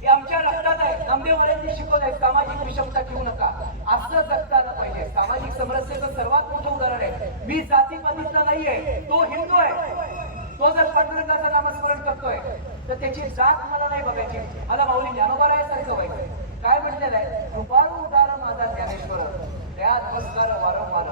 हे आमच्या रक्तात आहे. नामदेव महाराजांनी शिकवलंय, सामाजिक विषमता ठेवू नका, असं जगता आलं पाहिजे. सामाजिक समरसतेचं सर्वात मोठं उदाहरण आहे. मी जातीपातीतला नाहीये, तो हिंदू आहे. तो जर पांडुरंगाचं नामस्मरण करतोय तर त्याची जात मला नाही बघायची, मला माऊली ज्ञानोबारायासारखं व्हायचंय. काय म्हटलेलं आहे? कृपाळू उदार माझा ज्ञानेश्वर, त्या नमस्कार वारंवार.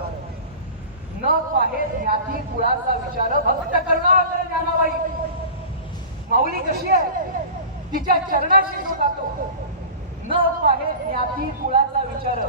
न पाहे ज्ञाती कुळाचा विचार भक्त करुणाकर ज्ञानाबाई. माऊली कशी आहे? तिच्या चरणाशी जो जातो, न पाहे ज्ञाती कुळाचा विचार,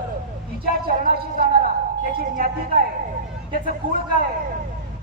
तिच्या चरणाशी जाणारा त्याची ज्ञाती काय, त्याचं कुळ काय,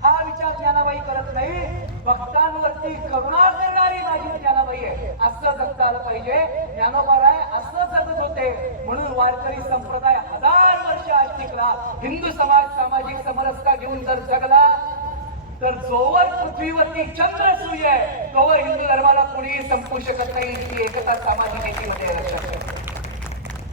हा विचार ज्ञानाबाई करत नाही. भक्तांवरती करुणा करणारी माझी ज्ञानाबाई आहे, असं जगता आलं पाहिजे. ज्ञानोबाराय असं जगत होते, म्हणून वारकरी संप्रदाय 1000 वर्ष आज टिकला. हिंदू समाज सामाजिक समरसता घेऊन जर जगला तर जोवर पृथ्वीवरती चंद्र सूर्य आहे तोवर हिंदू धर्माला कोणीही संपवू शकत नाही. ती एकता सामाजिक एकीमध्ये लक्षात ठेवा.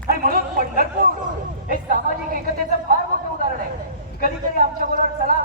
आणि म्हणून पंढरपूर हे सामाजिक एकतेचं फार मोठं उदाहरण आहे. कधी कधी आमच्या बरोबर चला,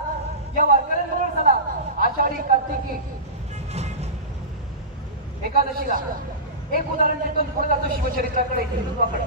या वारकऱ्यांबरोबर चला, आषाढी कार्तिकी एकादशीला एक उदाहरण देतो, पुढे जातो शिवचरित्राकडे, हिंदुत्वाकडे.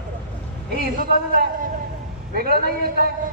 हे हिंदुत्वाचं आहे, वेगळं नाहीये काय.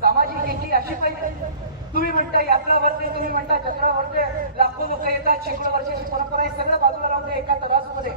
सामाजिक एकी अशी पाहिजे. तुम्ही म्हणता यात्रा भरते, तुम्ही म्हणता जत्रा भरते, लाखो लोक येतात, शेकडो वर्षाची परंपरा आहे, सगळं बाजूला राहून एका तराजूमध्ये.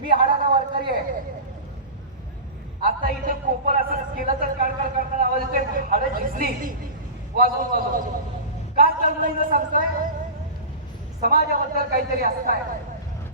मी हाडाचा वारकरी आहे. आता इथे कोपर असं केलं तर काळकाळ काळकाळ आवाज येतोय, हाडं झिजली वाजवून वाजवून. का चाललंय सांगतोय? समाजाबद्दल काहीतरी असं आहे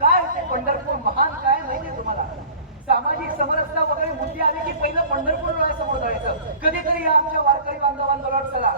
काय. ते पंढरपूर महान काय माहितीये तुम्हाला? सामाजिक समरसता वगैरे मुद्दे आले की पहिलं पंढरपूर डोळ्यासमोर जायचं. कधीतरी आमच्या वारकरी बांधवांबरोबर चला,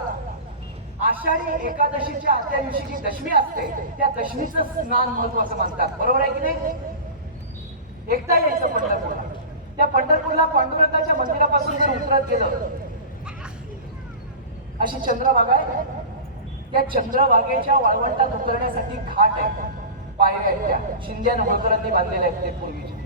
आषाढी एकादशीच्या आदल्या दिवशी जी दशमी असते त्या दशमीचं स्नान महत्वाचं मानतात, बरोबर आहे की नाही? एकदा यायचं पंढरपूरला. त्या पंढरपूरला पांडुरंगाच्या मंदिरापासून जर उतरत गेलं, अशी चंद्रभागा आहे, त्या चंद्रभागेच्या वाळवंटात उतरण्यासाठी घाट आहे, पायऱ्या आहेत, त्या शिंदे आणि होळकरांनी बांधलेल्या आहेत ते पूर्वीच्या.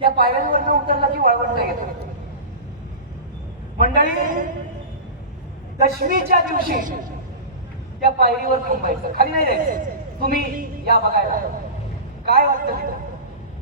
त्या पायऱ्यांवर उतरला की वाळवंट येतो. मंडळी, दशमीच्या दिवशी त्या पायरीवर थांबायचं, खाली नाही जायचं. तुम्ही या बघायला काय वाटतं तिथं.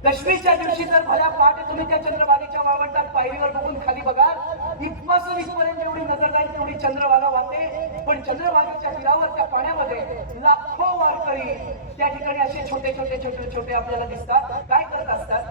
दशमीच्या दिवशी जर भल्या पहाटे तुम्ही त्या चंद्रभागेच्या वाळवंटात पायरीवर बघून खाली बघा, इथपासून इथपर्यंत एवढी नजर जाईल तेवढी चंद्रभागा वाहते. पण चंद्रभागेच्या तीरावर त्या पाण्यामध्ये लाखो वारकरी त्या ठिकाणी असे छोटे छोटे छोटे छोटे आपल्याला दिसतात. काय करत असतात?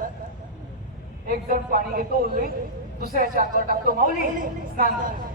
एक जण पाणी घेतो उंजळीत, दुसऱ्याच्या अंगावर टाकतो, माऊली स्नान करा.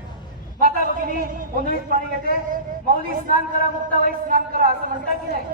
माता भगिनी उंजळीत पाणी घेते, माऊली स्नान करा, मुक्ताबाई स्नान करा, असं म्हणता की नाही?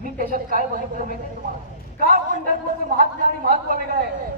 मी त्याच्यात काय बघितलं माहितीये तुम्हाला? का पंढरपूरचं महात्म्य आणि महत्व वेगळं आहे.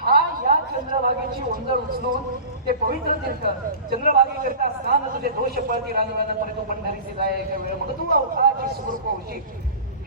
हा या चंद्रभागेची ओंजळ उचलून ते पवित्र तीर्थ चंद्रभागेकरिता स्नान तुझे दोष पळती रांगवाण्यापर्यंत पंढरीचे जाय एका वेळ मग तू अवकाची सुरूप होशी.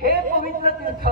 हे पवित्र तीर्थ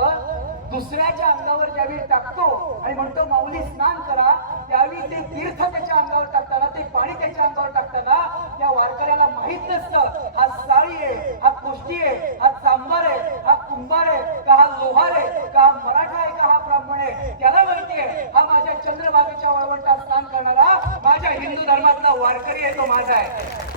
दुसऱ्याच्या अंगावर ज्यावेळी टाकतो आणि म्हणतो माऊली स्नान करा, त्यावेळी ते तीर्थ त्याच्या अंगावर टाकताना, ते पाणी त्याच्या अंगावर टाकताना त्या वारकऱ्याला माहित नसतं हा साळी आहे, हा कुष्टी आहे, हा सांबार आहे, हा कुंभार आहे का, हा लोहार आहे का, हा मराठा आहे का, हा ब्राह्मण आहे. त्याला माहिती आहे हा माझ्या चंद्रभागेच्या वाळवंटात स्नान करणारा माझ्या हिंदू धर्मातला वारकरी आहे, तो माझा आहे.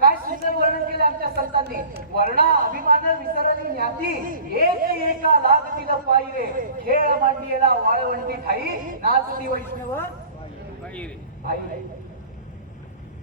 काय सुंदर वर्णन केलं आमच्या संतांनी. वर्णा अभिमान विसरली ज्ञाती, एक एका लागतील पायरे, खेळ मांडीला वाळवंटी ठाई, नाचती वैष्णव पायरे.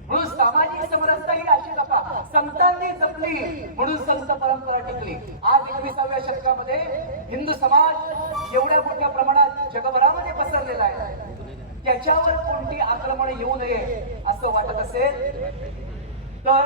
म्हणून सामाजिक समरसता ही अशी कथा संतांनी जपली, म्हणून संत परंपरा टिकली. आज 21व्या शतकामध्ये हिंदू समाज एवढ्या मोठ्या प्रमाणात जगभरामध्ये पसरलेला आहे. त्याच्यावर कोणती आक्रमण येऊ नये असं वाटत असेल तर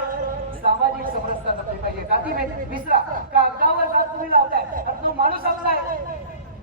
सामाजिक समरसता जपली पाहिजे. जाती विसरा. कागदावर जात तुम्ही लावताय, तर तो माणूस आपला आहे,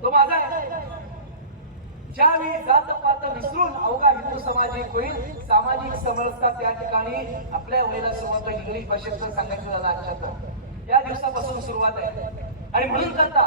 तो माझा आहे. ज्यावेळी जातपात विसरून अवघा हिंदू समाज एक होईल, सामाजिक समरसता त्या ठिकाणी आपल्या वेळेला सुरुवात होईल. इंग्लिश भाषेत पण सांगायचं झालं आजच्या या दिवसापासून सुरुवात आहे. आणि म्हणून करता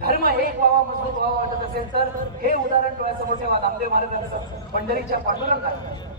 धर्म एक व्हावा, मजबूत व्हावा वाटत असेल तर हे उदाहरण डोळ्यासमोर ठेवा, नामदेव महाराजांचं, पंढरीच्या पांडुरंगाचं.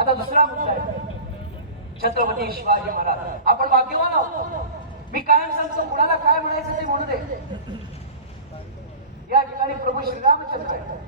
आता दुसरा मुद्दा आहे छत्रपती शिवाजी महाराज. आपण भाग्यवान आहोत. मी कायम सांगतो, कुणाला काय म्हणायचं ते म्हणू दे. या ठिकाणी प्रभू श्रीरामचंद्र आहे,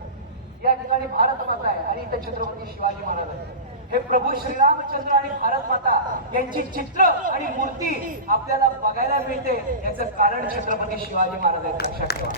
या ठिकाणी भारत माता आहे आणि इथे छत्रपती शिवाजी महाराज आहे. हे प्रभू श्रीरामचंद्र आणि भारत माता यांची चित्र आणि मूर्ती आपल्याला बघायला मिळते. याचं कारण छत्रपती शिवाजी महाराज आहेत, लक्षात ठेवा.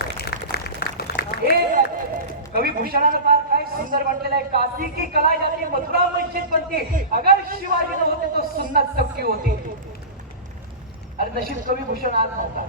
कवी भूषणानं फार काय सुंदर म्हटलेलं आहे, काशी की कला जाती मथुरा मस्जिद बनती, अगर शिवाजी न होते तो सुन्नत सबकी होती. अरे नशीब कवी भूषण आज नव्हता,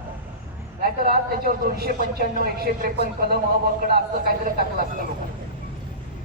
नाहीतर आज त्याच्यावर 295 153 कलम अबकडा असं काहीतरी टाकलं असतं लोक.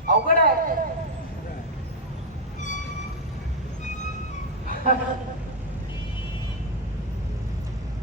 अवघड आहे.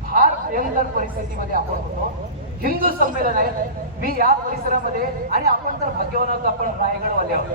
फार भयंकर परिस्थितीमध्ये आपण होतो. हिंदू संमेलन आहे, मी या परिसरामध्ये, आणि आपण तर भाग्यवान आहोत, आपण रायगडवाले आहोत.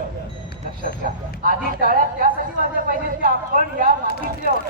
लक्षात घ्या, आधी टाळ्या त्यासाठी वाजल्या पाहिजेत की आपण या मातीतले आहोत.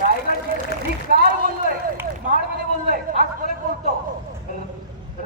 रायगड, मी काय बोललोय, महाडमध्ये बोललोय, आज परत बोलतो.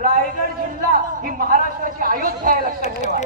रायगड जिल्हा ही महाराष्ट्राची अयोध्या आहे, लक्षात ठेवा.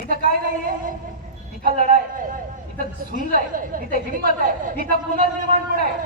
इथं काय नाहीये, इथं लढाई, इथं झुंज आहे, इथं हिंमत आहे, इथं पुनर्निर्माण पण आहे.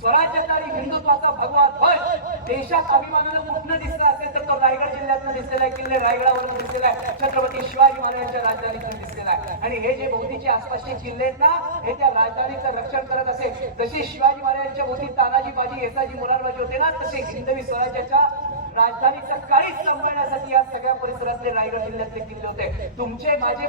स्वराज्याचा आणि हिंदुत्वाचा भगवा ध्वज देशात अभिमानानं कुठनं दिसला असेल तर तो रायगड जिल्ह्यातनं दिसलेला आहे. किल्ले रायगडावरून दिसलेला आहे, छत्रपती शिवाजी महाराजांच्या राजधानीतून दिसलेला आहे. आणि हे जे भोवतीचे आसपासचे किल्ले आहेत ना, हे त्या राजधानीचं रक्षण करत असे. जशी शिवाजी महाराजांच्या भोवती तानाजी बाजी, येसाजी, मुरारबाजी होते ना, तसे हिंदवी स्वराज्याच्या राजधानीचं काळीच सांभाळण्यासाठी या सगळ्या परिसरातले रायगड जिल्ह्यातले किल्ले होते. तुमचे माझे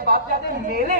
बापजादे मेले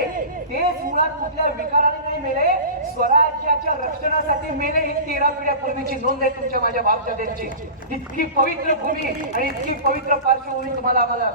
तेच मुळात कुठल्या विकाराने नाही मेले, स्वराज्याच्या रक्षणासाठी मेले. ही 13 पिढ्यापूर्वीची नोंद आहे तुमच्या माझ्या बापजाद्यांची. इतकी पवित्र भूमी आणि इतकी पवित्र पार्श्वभूमी तुम्हाला आम्हाला.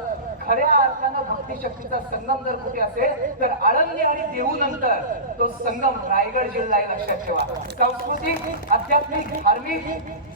खऱ्या अर्थानं भक्ती शक्तीचा संगम जर कुठे असेल तर आळंदी आणि देहू नंतर तो संगम रायगड जिल्हा आहे, लक्षात ठेवा. सांस्कृतिक, आध्यात्मिक, धार्मिक,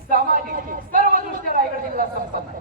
सामाजिक सर्व दृष्ट्या रायगड जिल्हा संपन्न आहे.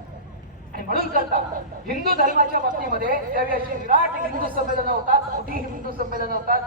आणि म्हणून करता हिंदू धर्माच्या बाबतीमध्ये त्यावेळी अशी विराट हिंदू संमेलन होतात, मोठी हिंदू संमेलन होतात,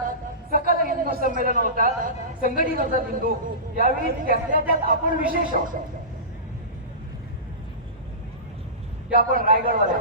सकल हिंदू संमेलन होतात, संघटित होतात हिंदू. यावेळी त्यातल्या त्यात आपण विशेष आहोत की आपण रायगडवाले.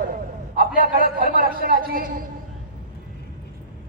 आपल्याकडे धर्मरक्षणाची,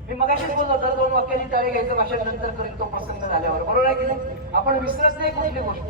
मी मगाशीच बोललो, दर 2 वाक्यांनी टाळी घ्यायचं भाषण नंतर करीन तो प्रसंग झाल्यावर, बरोबर आहे की नाही. आपण विसरत नाही कुठली गोष्ट,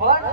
पण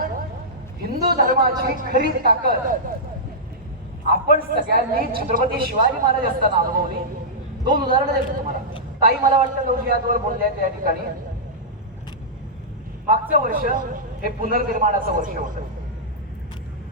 हिंदू धर्माची खरी ताकद आपण सगळ्यांनी छत्रपती शिवाजी महाराज असताना अनुभवली. 2 उदाहरणं देतो तुम्हाला. ताई मला वाटतं लवजी यादवर बोलल्या त्या ठिकाणी. मागचं वर्ष हे पुनर्निर्माणाचं वर्ष होतं.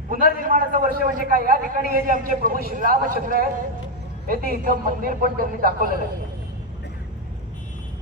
पुनर्निर्माणाचं वर्ष म्हणजे काय, या ठिकाणी हे जे आमचे प्रभू श्रीरामचंद्र आहेत, हे ते इथं मंदिर पण त्यांनी दाखवलेलं आहे.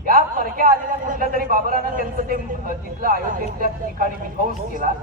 या परक्या आलेल्या कुठल्या तरी बाबरानं त्यांचं ते तिथलं अयोध्येतल्या ठिकाणी विध्वंस केला.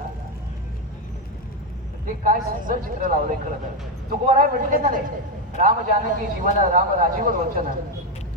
ते काय सुंदर चित्र लावलंय खरं तर. तुकोबाराय म्हटले ना, नाही, राम जानकी जीवन राम राजीव रोचन,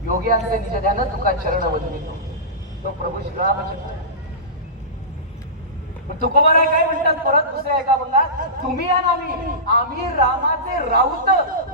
योग्यांचे निज ध्यान तुका चरण वंदितो. तो प्रभू श्रीरामचंद्र. तुकोबाराय काय म्हणतात परत दुसऱ्या एका बंगात, तुम्ही आणि आम्ही रामाचे राऊत,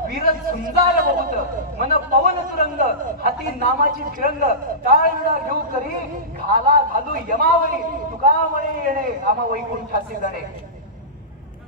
वीर झुंजार बहुत, मन पवन तुरंग, हाती नामाची फिरंग, टाळविडा घेऊ करी, घाला घालू यमावरी, तुका म्हणे येणे रामा वैकुंठासी जाणे.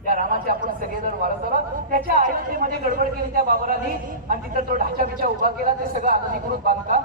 त्या रामाचे आपण सगळेजण वारसदार आहोत. त्याच्या अयोध्येमध्ये गडबड केली त्या बाबरांनी आणि तिथं तो ढाचा बिचा उभा केला. ते सगळं आधुनिकृत बांधकाम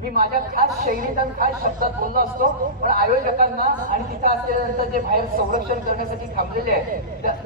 मी माझ्या खास शैलीत आणि खास शब्दात बोललो असतो, पण आयोजकांना आणि तिथं असल्यानंतर जे बाहेर संरक्षण करण्यासाठी थांबलेले आहे,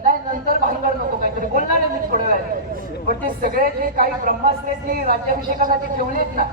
नाही नंतर भानगड नको, काहीतरी बोलणार आहे मी थोड्या वेळाने. पण ते सगळे जे काही ब्रह्मास्त्रे ते राज्याभिषेकासाठी ठेवलेत ना,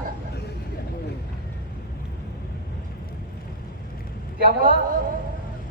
त्यामुळं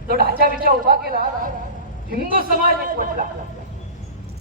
तो ढाचा बिचा उभा केला. हिंदू समाज एकवटला.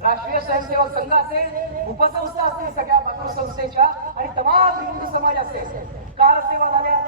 राष्ट्रीय स्वयंसेवक संघ असेल, उपसंस्था असतील सगळ्या मातृसंस्थेच्या, आणि तमाम हिंदू समाज असेल. कार सेवा झाल्या.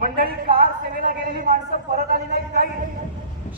मंडळी, कार सेवेला गेलेली माणसं परत आली नाहीत. काही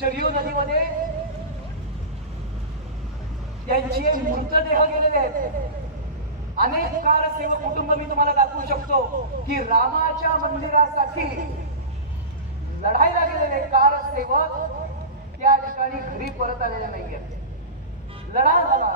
शरयू नदीमध्ये त्यांचे मृतदेह गेलेले आहेत. अनेक कार सेवक कुटुंब मी तुम्हाला दाखवू शकतो की रामाच्या मंदिरासाठी लढायला गेलेले कार सेवक त्या ठिकाणी घरी परत आलेले नाहीये. लढा झाला.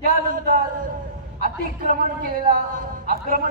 त्यानंतर आक्रमण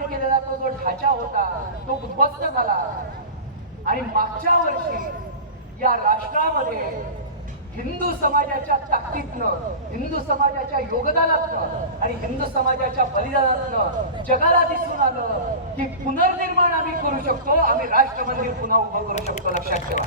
केलेला तो जो ढाचा होता तो उद्ध्वस्त झाला. आणि मागच्या वर्षी या राष्ट्रामध्ये हिंदू समाजाच्या ताकदीतनं, हिंदू समाजाच्या योगदानातनं आणि हिंदू समाजाच्या बलिदानातनं जगाला दिसून आलं की पुनर्निर्माण आम्ही करू शकतो, आम्ही राष्ट्र मंदिर पुन्हा उभं करू शकतो. लक्षात ठेवा.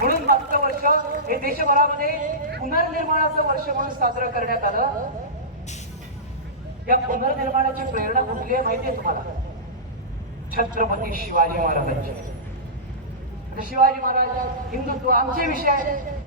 म्हणून मागचं वर्ष हे देशभरामध्ये पुनर्निर्माणाचं वर्ष म्हणून साजरं करण्यात आलं. या पुनर्निर्माणाची प्रेरणा कुठली आहे माहितीये तुम्हाला? छत्रपती शिवाजी महाराजांची. शिवाजी महाराज हिंदुत्व आमचे विषय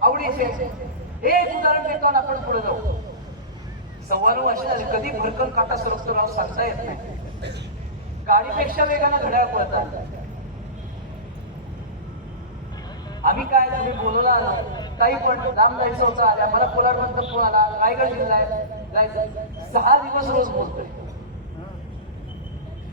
आवडीचे. एक उदाहरण देतो आणि आपण पुढे जाऊ. 9.25 वर्ष झाली, कधी भरकम काटा सरकतो राव सांगता येत नाही. गाडीपेक्षा वेगानं घड्याळ पळतात. आम्ही काय, तुम्ही बोलवला ताई पण लांब जायचं होतं आल्या, मला कोल्हापूरचा फोन आला, रायगड जिल्हा आहे जायचं, 6 दिवस रोज बोलतोय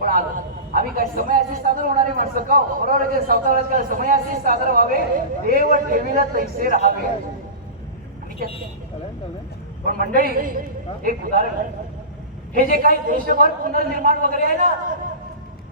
पण आलो. आम्ही काय समय अशी सादर होणारी माणसं का हो? बरोबर आहे, सावताळात काय समय अशी सादर व्हावे, देव ठेवीला तैसे राहावे. आणि पण मंडळी एक उदाहरण, हे जे काही देशभर पुनर्निर्माण वगैरे आहे ना,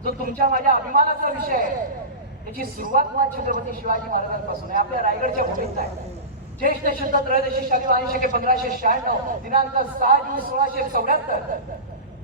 जो तुमच्या माझ्या अभिमानाचा विषय आहे, त्याची सुरुवात मुळात छत्रपती शिवाजी महाराजांपासून आहे, आपल्या रायगडच्या भूमीत आहे. ज्येष्ठ शुद्ध त्रयोदशी शालिवाहन शके 1596 दिनांक 6 जून 1674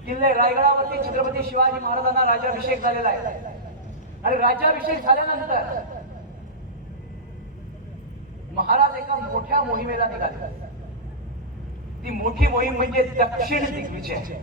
किल्ले रायगडावरती छत्रपती शिवाजी महाराजांना राज्याभिषेक झालेला आहे. आणि राज्याभिषेक झाल्यानंतर महाराज एका मोठ्या मोहिमेला निघाले. ती मोठी मोहीम म्हणजे दक्षिण दिग्विजय.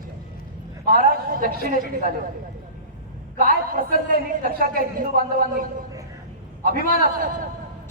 महाराज दक्षिणेत निघाले होते. काय प्रसंग आहे नीट लक्षात घ्या हिंदू बांधवांनी, अभिमानाचा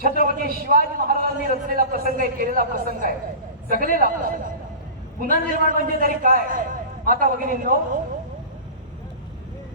छत्रपती शिवाजी महाराजांनी रचलेला प्रसंग आहे, केलेला प्रसंग आहे, जगलेला प्रसंग. पुनर्निर्माण म्हणजे तरी काय माता भगिनींनो,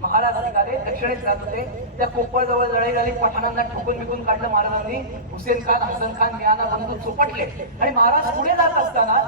महाराज निघाले दक्षिणेत जात होते. त्या कोप्पळ जवळ लढाई झाली, पठाणांना ठोकून बिकून काढलं महाराजांनी. हुसेन खान, हसन खान, मियाना बंधू चोपटले. आणि महाराज पुढे जात असताना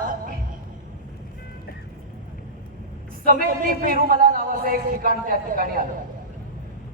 समेती पेरुमला नावाचं एक ठिकाण त्या ठिकाणी आलं.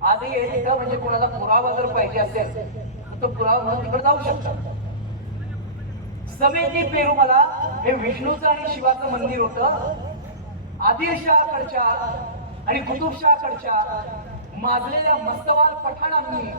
आजही हे तिथं म्हणजे कोणाला पुरावा जर पाहिजे असेल तर तो पुरावा म्हणून तिकडे जाऊ शकतात. समेती पेरुमला हे विष्णूचं आणि शिवाचं मंदिर होतं. आदिलशहाकडच्या आणि कुतुबशहाकडच्या माजलेल्या मस्तवाल पठाणांनी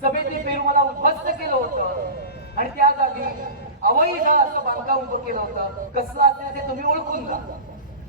समेती पेरुमला उद्ध्वस्त केलं होतं. आणि त्या जागी अवैध असं बांधकाम उभं केलं होतं. कसलं असेल ते तुम्ही ओळखून जा.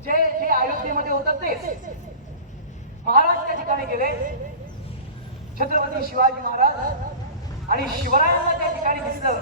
जे जे अयोध्येमध्ये होतं तेच. महाराज त्या ठिकाणी गेले. छत्रपती शिवाजी महाराज आणि शिवरायांना त्या ठिकाणी दिसलं.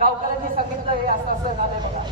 गावकऱ्यांनी सांगितलं हे असं असं झालंय बघा.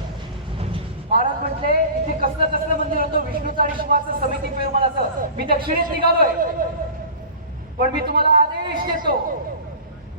महाराज म्हटले इथे कसलं कसलं मंदिर होतं, विष्णूचं आणि शिवाचं समिती पेरुमलाचं. मी दक्षिणेत निघालोय, पण मी तुम्हाला आदेश देतो,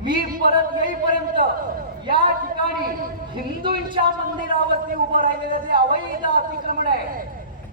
मी परत येईपर्यंत या ठिकाणी हिंदूंच्या मंदिरावरती उभं राहिलेलं जे अवैध अतिक्रमण आहे,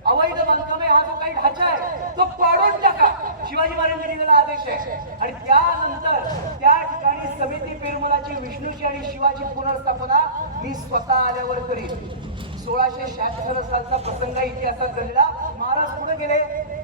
अवैध बांधकाम आहे, हा जो काही ढाचा आहे तो पाडून टाका. शिवाजी महाराजांनी दिलेला आदेश आहे. आणि त्यानंतर त्या ठिकाणी समिती पेरुमलाची, विष्णूची आणि शिवाची पुनर्स्थापना मी स्वतः आल्यावर करीन. 1676 सालचा प्रसंग इतिहासात घडलेला. महाराज पुढे गेले,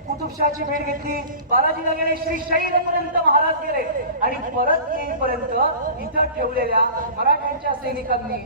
कुतुबशहाची भेट घेतली, बालाजीला गेले, श्रीशैलपर्यंत महाराज गेले. आणि परत येईपर्यंत इथं ठेवलेल्या मराठ्यांच्या सैनिकांनी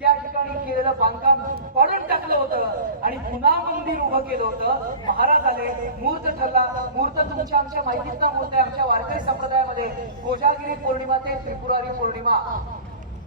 त्या ठिकाणी केलेलं बांधकाम पाडून टाकलं होतं आणि पुन्हा मंदिर उभं केलं होतं. महाराज आले, मुहूर्त ठरला. मुहूर्त तुमच्या आमच्या माहितीतला मुहूर्त आहे. आमच्या वारकरी संप्रदायामध्ये कोजागिरी पौर्णिमा ते त्रिपुरारी पौर्णिमा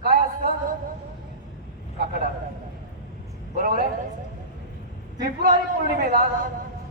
काय असतं? काकडा, बरोबर आहे. त्रिपुरारी पौर्णिमेला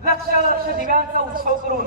लक्ष लक्ष दिव्यांचा उत्सव करून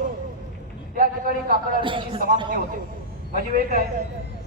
त्या ठिकाणी काकड आरतीची समाप्ती होते. माझी वेळ काय?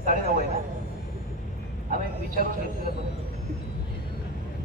9:30 आहे ना. आम्ही विचारून घेतलेलं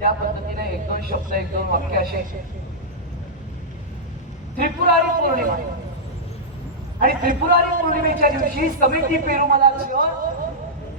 त्या पद्धतीने 1-2 शब्द 1-2 वाक्य असे. त्रिपुरारी पौर्णिमा आणि त्रिपुरारी पौर्णिमेच्या दिवशी समिती पेरुमलाचं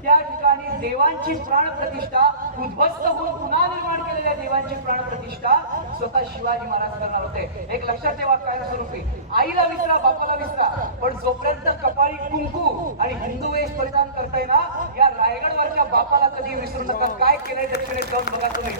त्या ठिकाणी देवांची प्राणप्रतिष्ठा, उद्ध्वस्त होऊन पुन्हा निर्माण केलेल्या देवांची प्राणप्रतिष्ठा स्वतः शिवाजी महाराज करणार होते. एक लक्षात ठेवा कायमस्वरूपी, आईला विसरा, बापाला विसरा, पण जोपर्यंत कपाळी कुंकू आणि हिंदू वेश परिधान करताय ना, या रायगडवरच्या बापाला कधी विसरू नका. काय केलंय दक्षिणेत जाऊन बघा तुम्ही.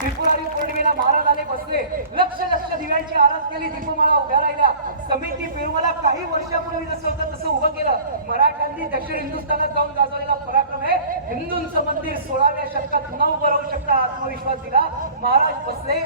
त्रिपुरारी पौर्णिमेला महाराज आले, बसले, लक्ष लक्ष दिव्यांची आरत केली, दीपमाला उभ्या राहिल्या. समिती पेरुमला काही वर्षापूर्वी जसं होतं तसं उभं केलं. मराठ्यांनी दक्षिण हिंदुस्थानात जाऊन गाजवलेला पराक्रम आहे. हिंदूंचं मंदिर 16व्या शतकात पुन्हा उभं राहू शकता आत्मविश्वास दिला. महाराज बसले,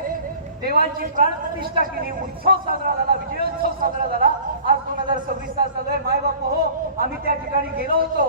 देवांची प्राणप्रतिष्ठा केली, उत्सव साजरा झाला, विजयोत्सव साजरा झाला. आज 2026 चालू आहे. माय बाप हो, आम्ही त्या ठिकाणी गेलो होतो.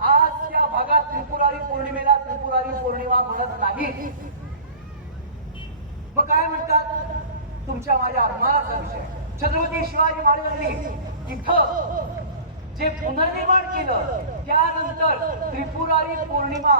आज त्या भागात त्रिपुरारी पौर्णिमेला त्रिपुरारी पौर्णिमा म्हणत नाही. मग काय म्हणतात? तुमच्या माझ्या अभिमानाचा विषय. छत्रपती शिवाजी महाराजांनी इथं जे पुनर्निर्माण केलं, त्यानंतर त्रिपुरारी पौर्णिमा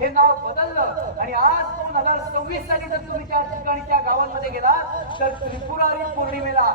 हे नाव बदललं. आणि आज 2026 साली जर तुम्ही त्या ठिकाणी त्या गावांमध्ये गेला तर त्रिपुरारी पौर्णिमेला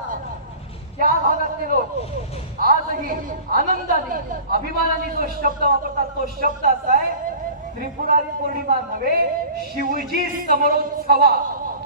त्या भागातले लोक आजही आनंदाने, अभिमानाने जो शब्द वापरतात तो शब्द असा आहे, त्रिपुरारी पौर्णिमा नव्हे, शिवजी समरोत्सवा.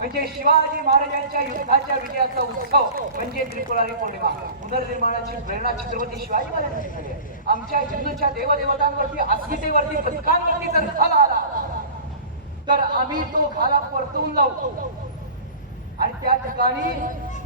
म्हणजे शिवाजी महाराजांच्या युद्धाच्या विजयाचा उत्सव म्हणजे त्रिपुरारी पौर्णिमा. पुनर्निर्माणाची प्रेरणा छत्रपती शिवाजी महाराजांनी दिली आहे. आमच्या हिंदूंच्या देवदेवतांवरती, अस्मितेवरती, पथकांवरती जर घाला आला तर आम्ही तो घाला परतवून लावू आणि त्या ठिकाणी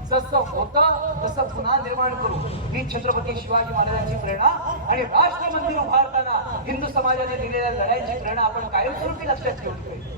जसं होतं तसं पुन्हा निर्माण करू. ही छत्रपती शिवाजी महाराजांची प्रेरणा आणि राष्ट्र मंदिर उभारताना हिंदू समाजाने दिलेल्या लढाईची प्रेरणा आपण कायमस्वरूपी लक्षात ठेवली पाहिजे.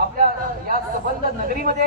आपल्या या संबंध नगरीमध्ये,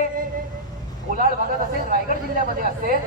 कोलाड भागात असेल, रायगड जिल्ह्यामध्ये असेल,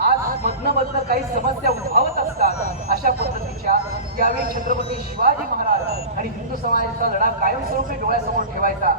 आज मधनं काही समस्या उद्भवत असतात. अशा पद्धतीच्या त्यावेळी छत्रपती शिवाजी महाराज आणि हिंदू समाजाचा लढा कायमस्वरूपी डोळ्यासमोर ठेवायचा.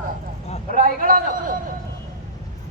रायगडानं,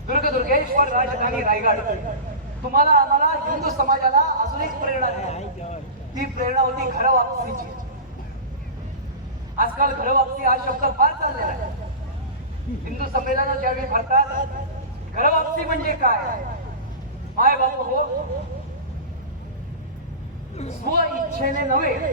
दुर्गेश्वर राजधानी रायगड, तुम्हाला आम्हाला हिंदू समाजाला अजून एक प्रेरणा दिली. ती प्रेरणा होती घर वापसीची. आजकाल घर वापसी हा शब्द फार चाललेला आहे. हिंदू संमेलन ज्यावेळी भरतात, घर वापसी म्हणजे काय? माय बाप हो, स्व इच्छेने नव्हे,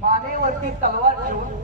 मानेवरती तलवार ठेवून,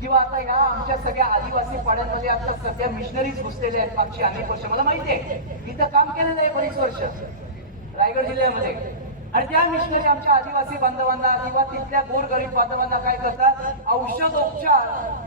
किंवा आता या आमच्या सगळ्या आदिवासी पाड्यांमध्ये आता सध्या मिशनरीज घुसलेले आहेत. मागची अनेक वर्ष मला माहिती आहे, इथं काम केलेलं आहे बरीच वर्ष रायगड जिल्ह्यामध्ये. आणि त्या मिशनरी आमच्या आदिवासी बांधवांना किंवा तिथल्या गोरगरीब बांधवांना काय करतात, औषधोपचार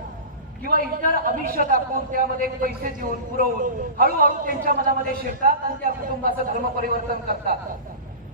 किंवा इतर आमिष दाखवून त्यामध्ये पैसे देऊन पुरवून हळूहळू त्यांच्या मनामध्ये शिरतात आणि त्या कुटुंबाचं धर्म परिवर्तन करतात.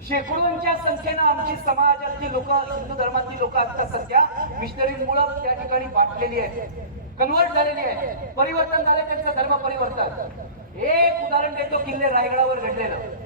शेकडोंच्या संख्येनं आमची समाजातली लोक, हिंदू धर्मातली लोक आता सध्या मिशनरीमुळे त्या ठिकाणी वाटलेली आहेत, कन्वर्ट झालेली आहे, परिवर्तन झाले त्यांचं धर्म परिवर्तन. एक उदाहरण देतो, किल्ले रायगडावर घडलेलं.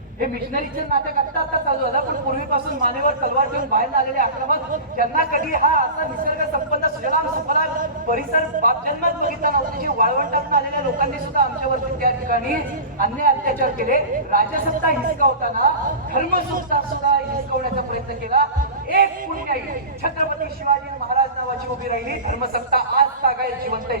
हे मिशनरीचं नाटक आता चालू झालं, पण पूर्वीपासून मानेवर तलवार ठेवून बाहेर आलेले आक्रमक, ज्यांना कधी हा असा निसर्ग संपन्न सुजलाम सुफलाम परिसर बापजन्मात बघितला नव्हता, जे वाळवंटातून आलेल्या लोकांनी सुद्धा आमच्यावरती त्या ठिकाणी अन्याय अत्याचार केले. राजसत्ता हिसकावताना धर्मसत्ता सुद्धा हिसकावण्याचा प्रयत्न केला. एक पुण्याई छत्रपती शिवाजी महाराज नावाची उभी राहिली. धर्मसत्ता आज तागाय जिवंत आहे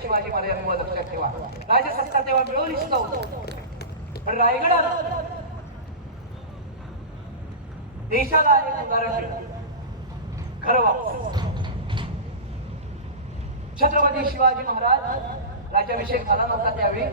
शिवाजी महाराजांवर, लक्षात ठेवा. राजसत्ता तेव्हा मिळून हिसकावतो. पण रायगडात देशाला एक उदाहरण दिलं, घर वापस. छत्रपती शिवाजी महाराज राज्याभिषेक झाला नव्हता त्यावेळी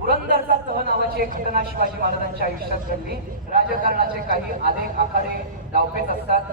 पुरंदरचा तह नावाची एक घटना शिवाजी महाराजांच्या आयुष्यात घडली. राजकारणाचे काही आलेख आखाडे डावपेच असतात,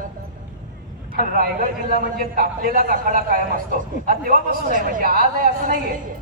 पण रायगड जिल्हा म्हणजे तापलेला आखाडा कायम असतो. हा तेव्हापासून आहे, म्हणजे आज आहे असं नाहीये.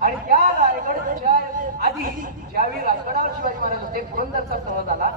आणि त्या रायगडच्या आधी ज्यावेळी राजगडावर शिवाजी महाराज होते, पुरंदरचा तह झाला.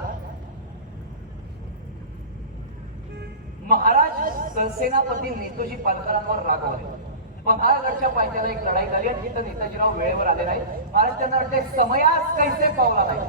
महाराज सरसेनापती नेताजी पालकरांवर रागवले. पन्हाळगडच्या पायथ्याला एक लढाई झाली आणि तिथं नेताजीराव वेळेवर आले नाही. महाराज त्यांना वाटते समयास कैसे पावला नाही,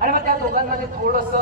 आणि मग त्या दोघांमध्ये थोडस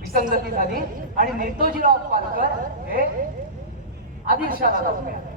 विसंगती झाली आणि नेताजीराव पालकर हे आदिलशहाला जाऊन मिळाले.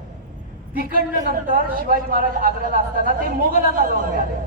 तिकडनं नंतर शिवाजी महाराज आग्र्याला असताना ते मोगलांना जाऊन मिळाले.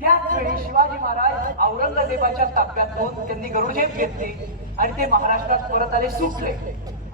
त्याच वेळी शिवाजी महाराज औरंगजेबाच्या ताब्यातून त्यांनी गरुजेब घेतली आणि ते महाराष्ट्रात परत आले, सुटले.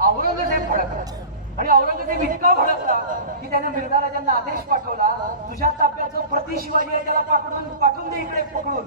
औरंगजेब भडकला आणि औरंगजेब इतका भडकला की त्याने मिर्झा राजांना आदेश पाठवला, तुझ्या ताब्याचं प्रति शिवाजी आहे त्याला पाठवून दे इकडे पकडून.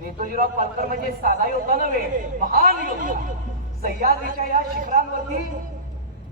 नेताजीराव पालकर म्हणजे साधा योद्धा नव्हे, महान योद्धा. सह्याद्रीच्या या शिखरांवरती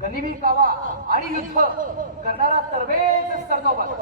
गनिमी कावा आणि युद्ध करणारा तरबेज सरनोबत.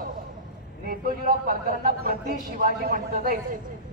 नेताजीराव पालकरांना प्रति शिवाजी म्हटलं जायचं.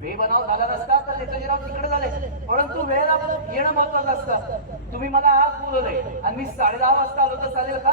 बेबनाव झाला नसता तर नेताजीराव तिकडे झाले, परंतु वेळेला येणं महत्वाचं असतं. तुम्ही मला आज बोलवलंय आणि मी 10:30 वाजता आलो तर चालेल का?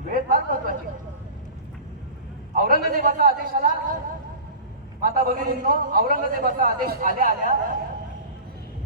वेळ फार महत्वाची. औरंगजेबाचा आदेश आला. माता भगिनींनो, औरंगजेबाचा आदेश आल्या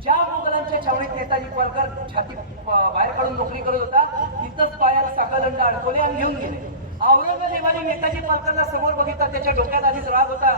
ज्या मोगलांच्या छावणीत नेताजी पालकर छाती बाहेर काढून नोकरी करत होता, तिथंच पायात साखळदंड अडकवले आणि घेऊन गेले. औरंगजेबाने नेताजी पालकरला समोर बघितला. त्याच्या डोक्यात आधीच राग होता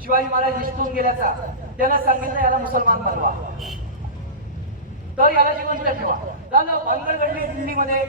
शिवाजी महाराज निसटून गेल्याचा. त्याला सांगितलं याला मुसलमान बनवा, तर याला जिवंत ठेवा. झालं, भानगड घडली दिल्लीमध्ये.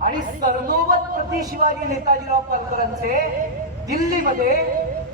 आणि सरनोबत प्रति शिवाजी नेताजीराव पालकरांचे दिल्लीमध्ये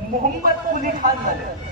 मोहम्मद कुली खान झाले.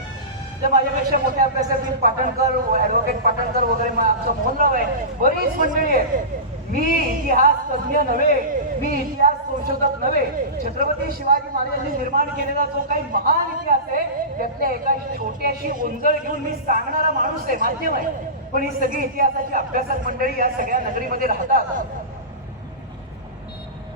तर माझ्यापेक्षा मोठ्या अभ्यासातील पाटणकर, ऍडव्होकेट पाटणकर वगैरे आमचं मोहनराव आहे, बरीच मंडळी आहे. मी इतिहास तज्ञ नव्हे, मी इतिहास संशोधक नव्हे. छत्रपती शिवाजी महाराजांनी निर्माण केलेला जो काही महान इतिहास आहे त्यातल्या एका छोट्याशी ओंजळ घेऊन मी सांगणारा माणूस आहे, माध्यम आहे. पण ही सगळी इतिहासाची अभ्यासक मंडळी या सगळ्या नगरीमध्ये राहतात.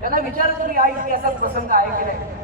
त्यांना विचारत तुम्ही हा इतिहासात प्रसंग आहे की नाही.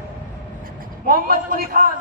मोहम्मद कुली खान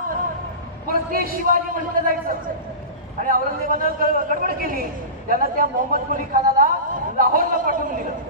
प्रत्येक शिवाजी म्हटलं जायचं आणि औरंगजेबानं गडबड केली. त्यांना त्या मोहम्मद कुली खानाला लाहोरला पाठवून दिलं.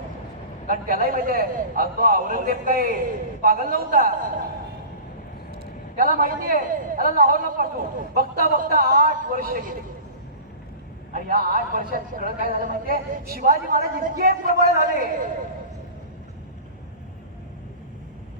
कारण त्यालाही माहिती आहे तो औरंगजेब काय पागल नव्हता. त्याला माहिती आहे त्याला लाहोरला पाठवू. बघता बघता 8 वर्ष गेली आणि या 8 वर्षात सगळं काय झालं माहितीये. शिवाजी महाराज इतके प्रबळ झाले,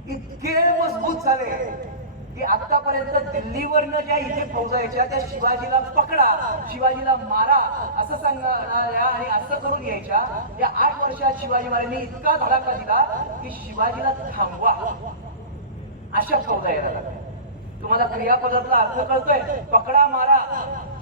इतके मजबूत झाले की आतापर्यंत दिल्लीवरनं ज्या इथे फौजा यायच्या त्या शिवाजीला पकडा, शिवाजीला मारा असं सांगणाऱ्या आणि असं करून यायच्या. या 8 वर्षात शिवाजी महाराजांनी इतका धडाका दिला की शिवाजीला थांबवा अशा फौजा यायला लागल्या. तुम्हाला क्रियापदातला अर्थ कळतोय. पकडा मारा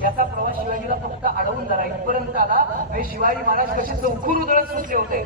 याचा प्रवास शिवाजीला फक्त अडवून धरा इथपर्यंत आला. आणि शिवाजी महाराज कसे चौखूर उधळत सुटले होते.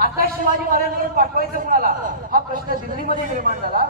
आता शिवाजी महाराजांवर पाठवायचं कुणाला हा प्रश्न दिल्लीमध्ये निर्माण झाला.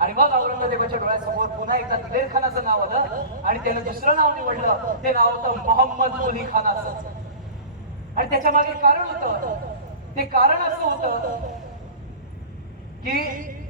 आणि मग औरंगजेबाच्या डोळ्यासमोर पुन्हा एकदा दिलेर खानाचं नाव आलं आणि त्याने दुसरं नाव निवडलं. ते नाव होतं मोहम्मद कुली खानाचं. आणि त्याच्या मागे कारण होतं. ते कारण असं होतं की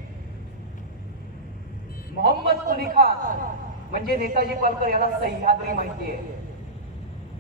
मोहम्मद कुली खान म्हणजे नेताजी पालकर याला सह्याद्री माहितीये,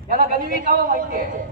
याला गनिमी कावा माहितीये,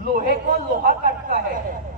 लोहे को लोहा काटता है.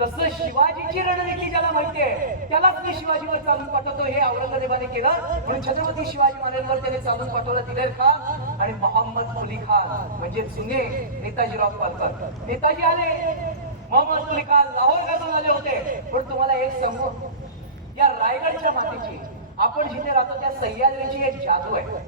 तसं शिवाजीची रणनीती ज्याला माहितीये त्यालाच मी शिवाजीवर चालून पाठवतो हे औरंगजेबाने केलं. म्हणून छत्रपती शिवाजी महाराजांवर त्याने चालून पाठवलं दिलेर खान आणि मोहम्मद कुली खान म्हणजे जुने नेताजीराव पालकर. नेताजी आले, मोहम्मद कुली खान लाहोर गाजून आले होते. पण तुम्हाला एक सांगू, या रायगडच्या मातीची आपण जिथे राहतो त्या सह्याद्रीची एक जादू आहे.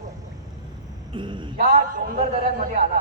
या डोंगर दऱ्यांमध्ये आला,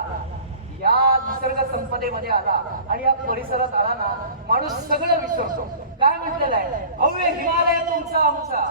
या निसर्ग संपदेमध्ये आला आणि या परिसरात आला ना माणूस सगळं विसरतो. काय म्हटलेलं आहे, भव्य हिमालय तुमचा आमचा,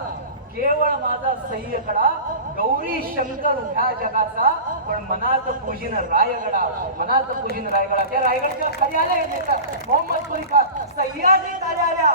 केवळ माझा सह्यकडा, गौरी शंकर उभ्या जगाचा, पण मनात पूजिन रायगडा, मनात पूजिन रायगडा. त्या रायगडच्या खाली आले नेता मोहम्मद कुली खान. सह्याद्रीत आल्या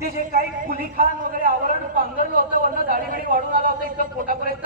ते जे काही कुली खान वगैरे आवरण पांघरलं होतं, वरनं दाढी वाढून आला होता इथं पोटापर्यंत,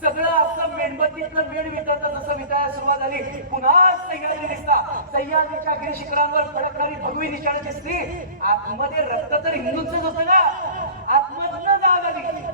सगळं असं मेणबत्तीतलं मेण वितळतं जसं विटायला सुरुवात झाली. पुन्हा सह्याद्री दिसला. सह्याद्रीच्या गिरी शिखरांवर फडकणारी भगवी निशाण दिसली. आतमध्ये रक्त तर हिंदूंच होतं ना, आतमधनं जाग आली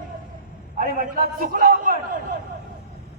आणि म्हटलं चुकलं आपण,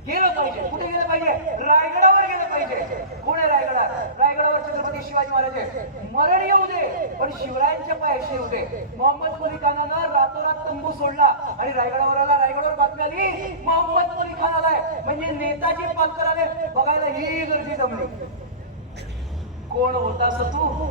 गेलं पाहिजे. कुठे गेलं पाहिजे? रायगडावर गेलं पाहिजे. कोण आहे रायगडात? रायगडावर छत्रपती शिवाजी महाराज आहे. मरण येऊ दे पण शिवरायांच्या पायाशी येऊ दे. मोहम्मद कुली खानानं रातोरात तंबू सोडला आणि रायगडावर आला. रायगडावर बातमी आली मोहम्मद कुली खान आलाय, म्हणजे नेताजी पालकर आले. बघायला ही गर्दी जमली. कोण होतास तू,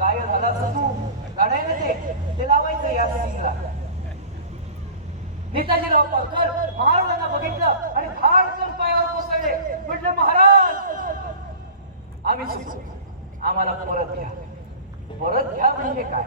काय झालास तू, गाणं ना ते लावायचं या सिंगला. नेताजीराव पालकर महाराजांना बघितलं आणि धाडकन पायावर कोसळले. म्हटलं महाराज आम्ही चुकलो, आम्हाला परत घ्या. परत घ्या म्हणजे काय?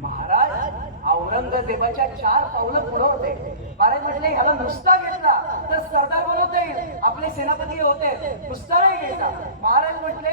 महाराज औरंगजेबाच्या 4 पावलं पुढे होते. महाराज म्हटले ह्याला नुसता घेतला तर सरदार बनवता येईल, आपले सेनापती होते, नुसता नाही घ्यायचा. महाराज म्हटले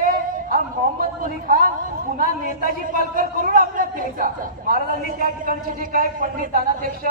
हा मोहम्मद कुली खान पुन्हा नेताजी पालकर करून आपल्यात घ्यायचा. महाराजांनी त्या ठिकाणचे जे काय पंडित दानाध्यक्ष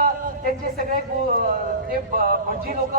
त्यांचे सगळे जे भटजी लोक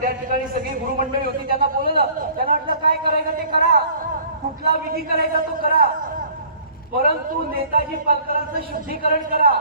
त्या ठिकाणी सगळी गुरुमंडळी होती त्यांना बोलवलं. त्यांना म्हटलं काय करायचं ते करा, कुठला विधी करायचा तो करा, परंतु नेताजी पालकरांचं शुद्धीकरण करा.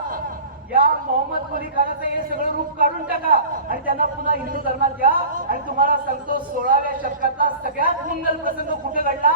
या मोहम्मद कुली खानाचं हे सगळं रूप काढून टाका आणि त्यांना पुन्हा हिंदू धर्मात घ्या. आणि तुम्हाला सांगतो 16व्या शतकातला सगळ्यात मंगल प्रसंग कुठे घडला?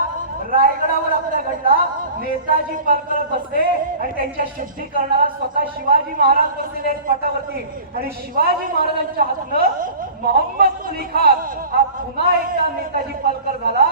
रायगडावर आपल्या घडला. नेताजी पालकर बसले आणि त्यांच्या शुद्धीकरणाला स्वतः शिवाजी महाराज बसलेले आहेत पाटावरती आणि शिवाजी महाराजांच्या हातनं मोहम्मद कुली खान हा पुन्हा एकदा नेताजी पालकर झाला.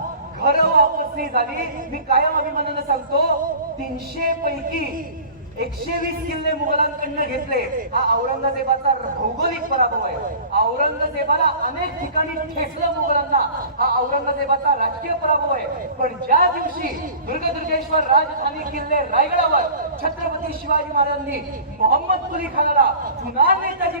घर वापसनी झाली. मी कायम अभिमानानं सांगतो 300 पैकी 120 किल्ले मुघलांकडनं घेतले. हा औरंगजेबाचा भौगोलिक पराभव आहे. औरंगजेबाला अनेक ठिकाणी ठेचलं मुघलांना, हा औरंगजेबाचा राजकीय पराभव आहे. पण ज्या दिवशी दुर्गेश्वर राजधानी किल्ले रायगडावर छत्रपती शिवाजी महाराजांनी मोहम्मद कुली खानाला पुन्हा नेताजी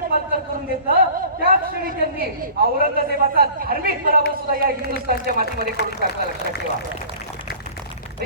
पालकर करून घेतलं, त्या क्षणी त्यांनी औरंगजेबाचा धार्मिक पराभव सुद्धा या हिंदुस्थानच्या मातीमध्ये करून टाकला. लक्षात ठेवा.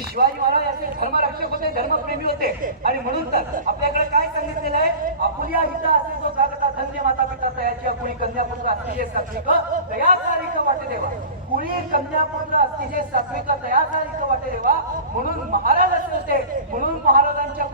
शिवाजी महाराज असे धर्मरक्षक होते, धर्मप्रेमी होते. आणि म्हणून तर आपल्याकडे काय सांगितलेलं आहे, आपुल्या हिता असे जो जागता धन्य माता पिता तयाची कुळी कन्यापुत्र असतीजे सात्विक तयाचा रिक वाटे देवा. कुळी कन्यापुत्र असतीजे सात्विक तयाचा रिक वाटे देवा. म्हणून महाराज असे होते, म्हणून महाराजांच्या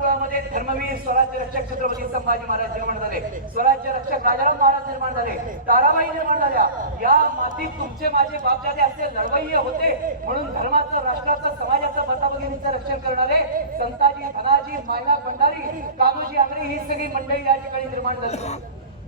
राज्य रक्षक छत्रपती संभाजी महाराज निर्माण झाले, स्वराज्य रक्षक राजाराम महाराज निर्माण झाले, ताराबाई निर्माण झाल्या. या मातीत तुमचे माझे बापजादे असे लढवय्ये होते, म्हणून धर्माचं, राष्ट्राचं, समाजाचं, माता भगिनींचं रक्षण करणारे संताजी, धनाजी, मायना भंडारी, कान्होजी आंग्रे ही सगळी मंडळी या ठिकाणी निर्माण झाली.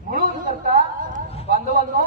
म्हणून करता बांधवांनो,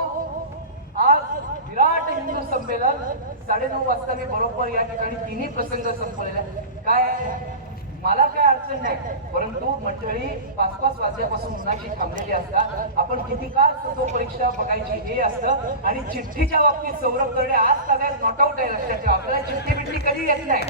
आज विराट हिंदू संमेलन 9:30 वाजता मी बरोबर या ठिकाणी तिन्ही प्रसंग संपवलेला. काय मला काय अडचण नाही, परंतु मंडळी 5-5 वाजल्यापासून उन्हाची थांबलेली असतात. आपण किती काळ तो परीक्षा बघायची हे असतं. आणि चिठ्ठीच्या बाबतीत सौरभ करणे आज सगळ्यात नॉट आउट आहे. लक्षात ठेवा, आपल्याला चिठ्ठी बिठ्ठी कधी येत नाही.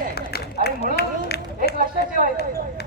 आणि म्हणून एक लक्षात ठेवायचं,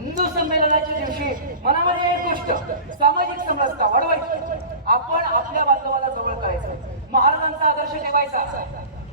हिंदू संमेलनाच्या दिवशी मनामध्ये एक गोष्ट सामाजिक समरसता वाढवायची. आपण आपल्या बांधवाला जवळ करायचं, महाराजांचा आदर्श ठेवायचा.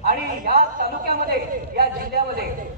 आणि या तालुक्यामध्ये, या जिल्ह्यामध्ये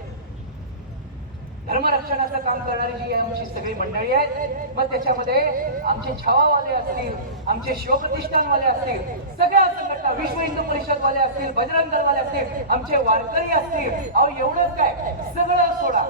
धर्मरक्षणाचं काम करणारी जी आमची सगळी मंडळी आहेत, मग त्याच्यामध्ये आमचे छावावाले असतील, आमचे शिवप्रतिष्ठानवाले असतील, सगळ्या संघटना, विश्व हिंदू परिषदवाले असतील, बजरंग दलवाले असतील, आमचे वारकरी असतील, अहो एवढंच काय, सगळं सोडा.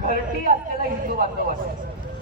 घरटी असलेला हिंदू बांधव असेल,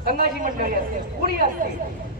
संघाची मंडळी असतील, कुणी असतील,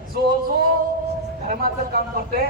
जो धर्माचं काम करतोय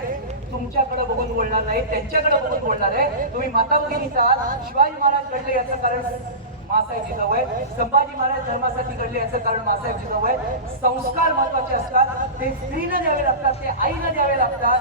तुमच्याकडे बघून बोलणार नाही, त्यांच्याकडे बघून बोलणार आहे. तुम्ही माता भगिनीचा शिवाजी महाराज घडले याचं कारण मासाहेब जिजाऊ आहे, संभाजी महाराज धर्मासाठी घडले याचं कारण मासाहेब जिजाऊ आहे. संस्कार महत्वाचे असतात, ते स्त्रीनं द्यावे लागतात, ते आईनं द्यावे लागतात.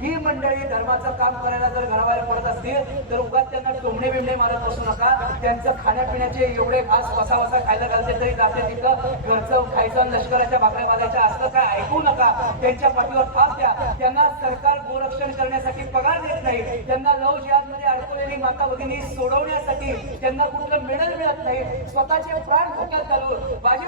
ही मंडळी धर्माचं काम करायला जर घराबाहेर पडत असतील तर उगाच त्यांना टोमणे बिमणे मारत बसू नका. त्यांचं खाण्यापिण्याचे एवढे घास वसा खायला घालते तरी जाते तिथं घरचं खायचं, लष्कराच्या भाकऱ्या वागायच्या असं काय ऐकू नका. त्यांच्या पाठीवर थाप द्या. त्यांना सरकार गोरक्षण करण्यासाठी पगार देत नाही, त्यांना लव जिहाद मध्ये अडकवलेली माता भगिनी सोडवण्यासाठी त्यांना कुठलं मेडल मिळत नाही. स्वतःचे प्राण धोक्यात घालून बाजी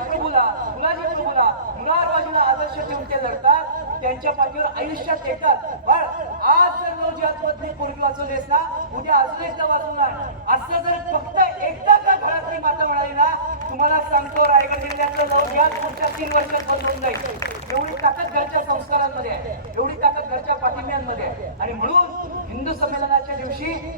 प्रभूला, मुलाजी प्रभूला, मुरारबाजीला आदर्श ठेवून ते लढतात. त्यांच्या पाठीवर आयुष्यात येतात. पण आज जर लव जिहाद मधली पोरगी वाचवलीस ना, उद्या अजून एकदा वाचवणार. असं जर फक्त एकदा का घरातली माता म्हणाली ना, तुम्हाला सांगतो रायगड जिल्ह्यातलं लव जिहाद पुढच्या 3 वर्षात बंद होऊन जाईल. एवढी ताकद घरच्या संस्कारांमध्ये आहे, एवढी ताकद घरच्या पाठिंब्यांमध्ये आहे. आणि म्हणून हिंदू संमेलनाच्या दिवशी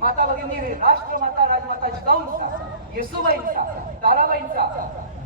माता भगिनी राष्ट्रमाता, राजमाता जिजाऊंचा, येसुबाईंचा, ताराबाईंचा,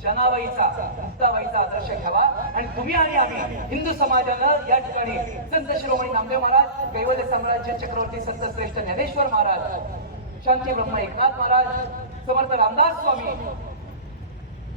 जनाबाईचा, मुक्ताबाईचा आदर्श घ्यावा. आणि तुम्ही आणि आम्ही हिंदू समाजानं या ठिकाणी संत शिरोमणी नामदेव महाराज, कैवल्य साम्राज्य चक्रवर्ती संत श्रेष्ठ ज्ञानेश्वर महाराज, शांती ब्रह्म एकनाथ महाराज, समर्थ रामदास स्वामी,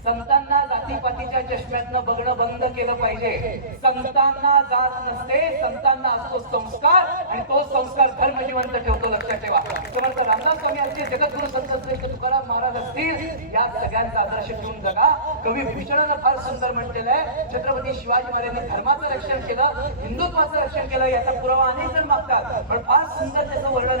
संतांना जातीपातीच्या चष्म्यातनं बघणं बंद केलं पाहिजे. संतांना जात नसते, संतांना असतो संस्कार, आणि तो संस्कार धर्म जिवंत ठेवतो. लक्षात ठेवा. समर्थ रामदास स्वामी असतील, जगद्गुरु संत श्रेष्ठ तुकाराम महाराज असतील, या सगळ्यांचा आदर्श ठेवून जगा. कवी भूषणानं फार सुंदर म्हटलेलं आहे, छत्रपती शिवाजी महाराजांनी धर्माचं रक्षण केलं, हिंदुत्वाचं रक्षण केलं. याचा पुरावा अनेक जण मागतात, पण फार सुंदर त्याचं वर्णन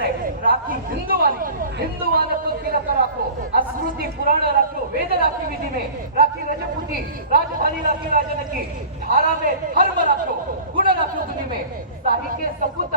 आहे. राखी हिंदुवान तो तिलक राखो, स्मृती पुराण राखो, वेद राखी विधि में राखी रजपुती, राजधानी राखी राजनकी, धारा में धर्म राखो, गुण राखो दुनि में, साही के सपूत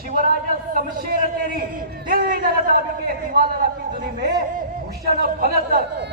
शिवराज शमशेर तेरी, दिल्ली जनता के दिवाला राखी दुनि में, भूषण फलत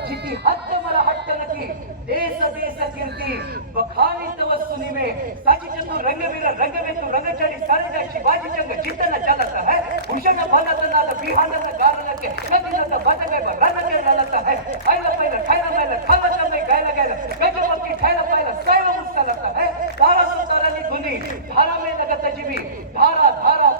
जिती हत्त मला हट्ट नकी, देश देश कीर्ती बखानी तव सुनि में, साची चतुर रंगवीर रंग में तू रंग चढ़ी सारे शिवाजी जंग जितना चलता है, भूषण फलत नाद बिहान गारन के नदीन बज गए रन के चलता है, पहले खायला खाला में गायला गजब की खायला पायला सैव मुस्का लगता है, तारा सुतारानी धुनी धारा में लगत जीवी, धारा धारा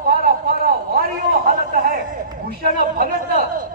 पारा पारा वारियो हालत है, भूषण फलत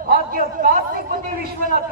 भाग्य काशीपति विश्वनाथ,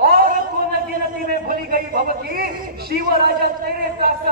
और कौन गिनती में भूली गई भवती, शिवराज तेरे दास,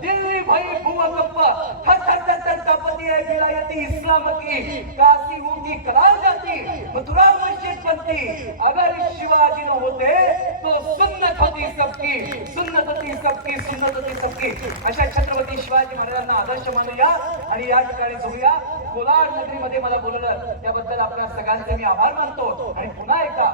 दिल्ली भई भूकंप, थर थर थर थर कांपती है विलायती इस्लाम की, काशी ऊंची करार जाती, मथुरा मस्जिद बनती, अगर शिवाजी न होते तो सुन्नत होती सबकी, सुन्नत होती सबकी, सुन्नत होती सबकी. अशा छत्रपती शिवाजी महाराजांना आदर्श मानूया आणि या ठिकाणी जाऊया. कोलाड नगरीमध्ये मला बोलवलं त्याबद्दल आपल्या सगळ्यांचे मी आभार मानतो. आणि पुन्हा एकदा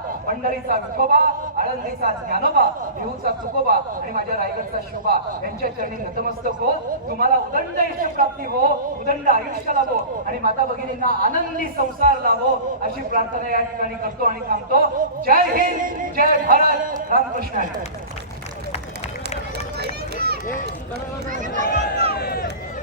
पंढरीचा विठोबा, आळंदीचा ज्ञानोबा, देहूचा तुकोबा आणि माझ्या रायगडचा शिवबा यांच्या चरणी नतमस्तक हो. तुम्हाला उदंड यश प्राप्ती हो, उदंड आयुष्य लाभो आणि माता भगिनींना आनंदी संसार लाभो अशी प्रार्थना या ठिकाणी करतो आणि थांबतो. जय हिंद, जय भारत, रामकृष्ण हरी.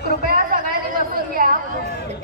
कृपया सगळ्यांनी बसून घ्या.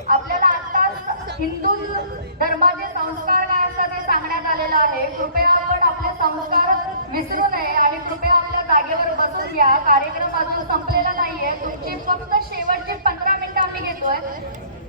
आपल्याला आत्ताच हिंदू धर्माचे संस्कार काय असतात हे सांगण्यात आलेलं आहे. कृपया आपण आपले संस्कार विसरू नये आणि कृपया आपल्या जागेवर बसून घ्या. घ्या, कार्यक्रम अजून संपलेला नाहीये. तुमची फक्त शेवटची 15 मिनिटं आम्ही घेतोय.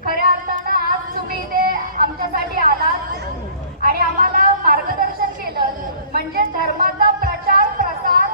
खऱ्या अर्थानं आज तुम्ही इथे आमच्यासाठी आलात आणि आम्हाला मार्गदर्शन केलं. म्हणजे धर्माचा प्रचार प्रसार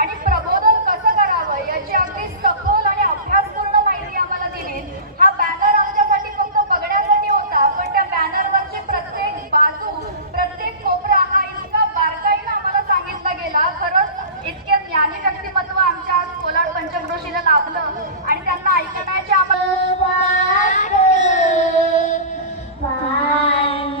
आणि प्रबोधन कसं करावं याची अगदी सखोल आणि अभ्यासपूर्ण माहिती आम्हाला दिली. हा बॅनर आमच्यासाठी फक्त बघण्यासाठी होता, पण त्या बॅनरवरची प्रत्येक बाजू, प्रत्येक कोपरा हा इतका बारकाईनं आम्हाला सांगितला गेला. खरंच इतके ज्ञानी व्यक्तिमत्व आमच्या आज कोलाड पंचक्रोशीला लाभलं आणि त्यांना ऐकण्याची आम्हाला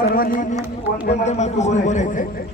सर्वांनी वंदे मातरम उभं राहायचंय.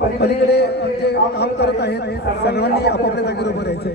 पलीकडे जे काम करत आहेत सर्वांनी आपापल्या जागेवर उभं राहायचंय.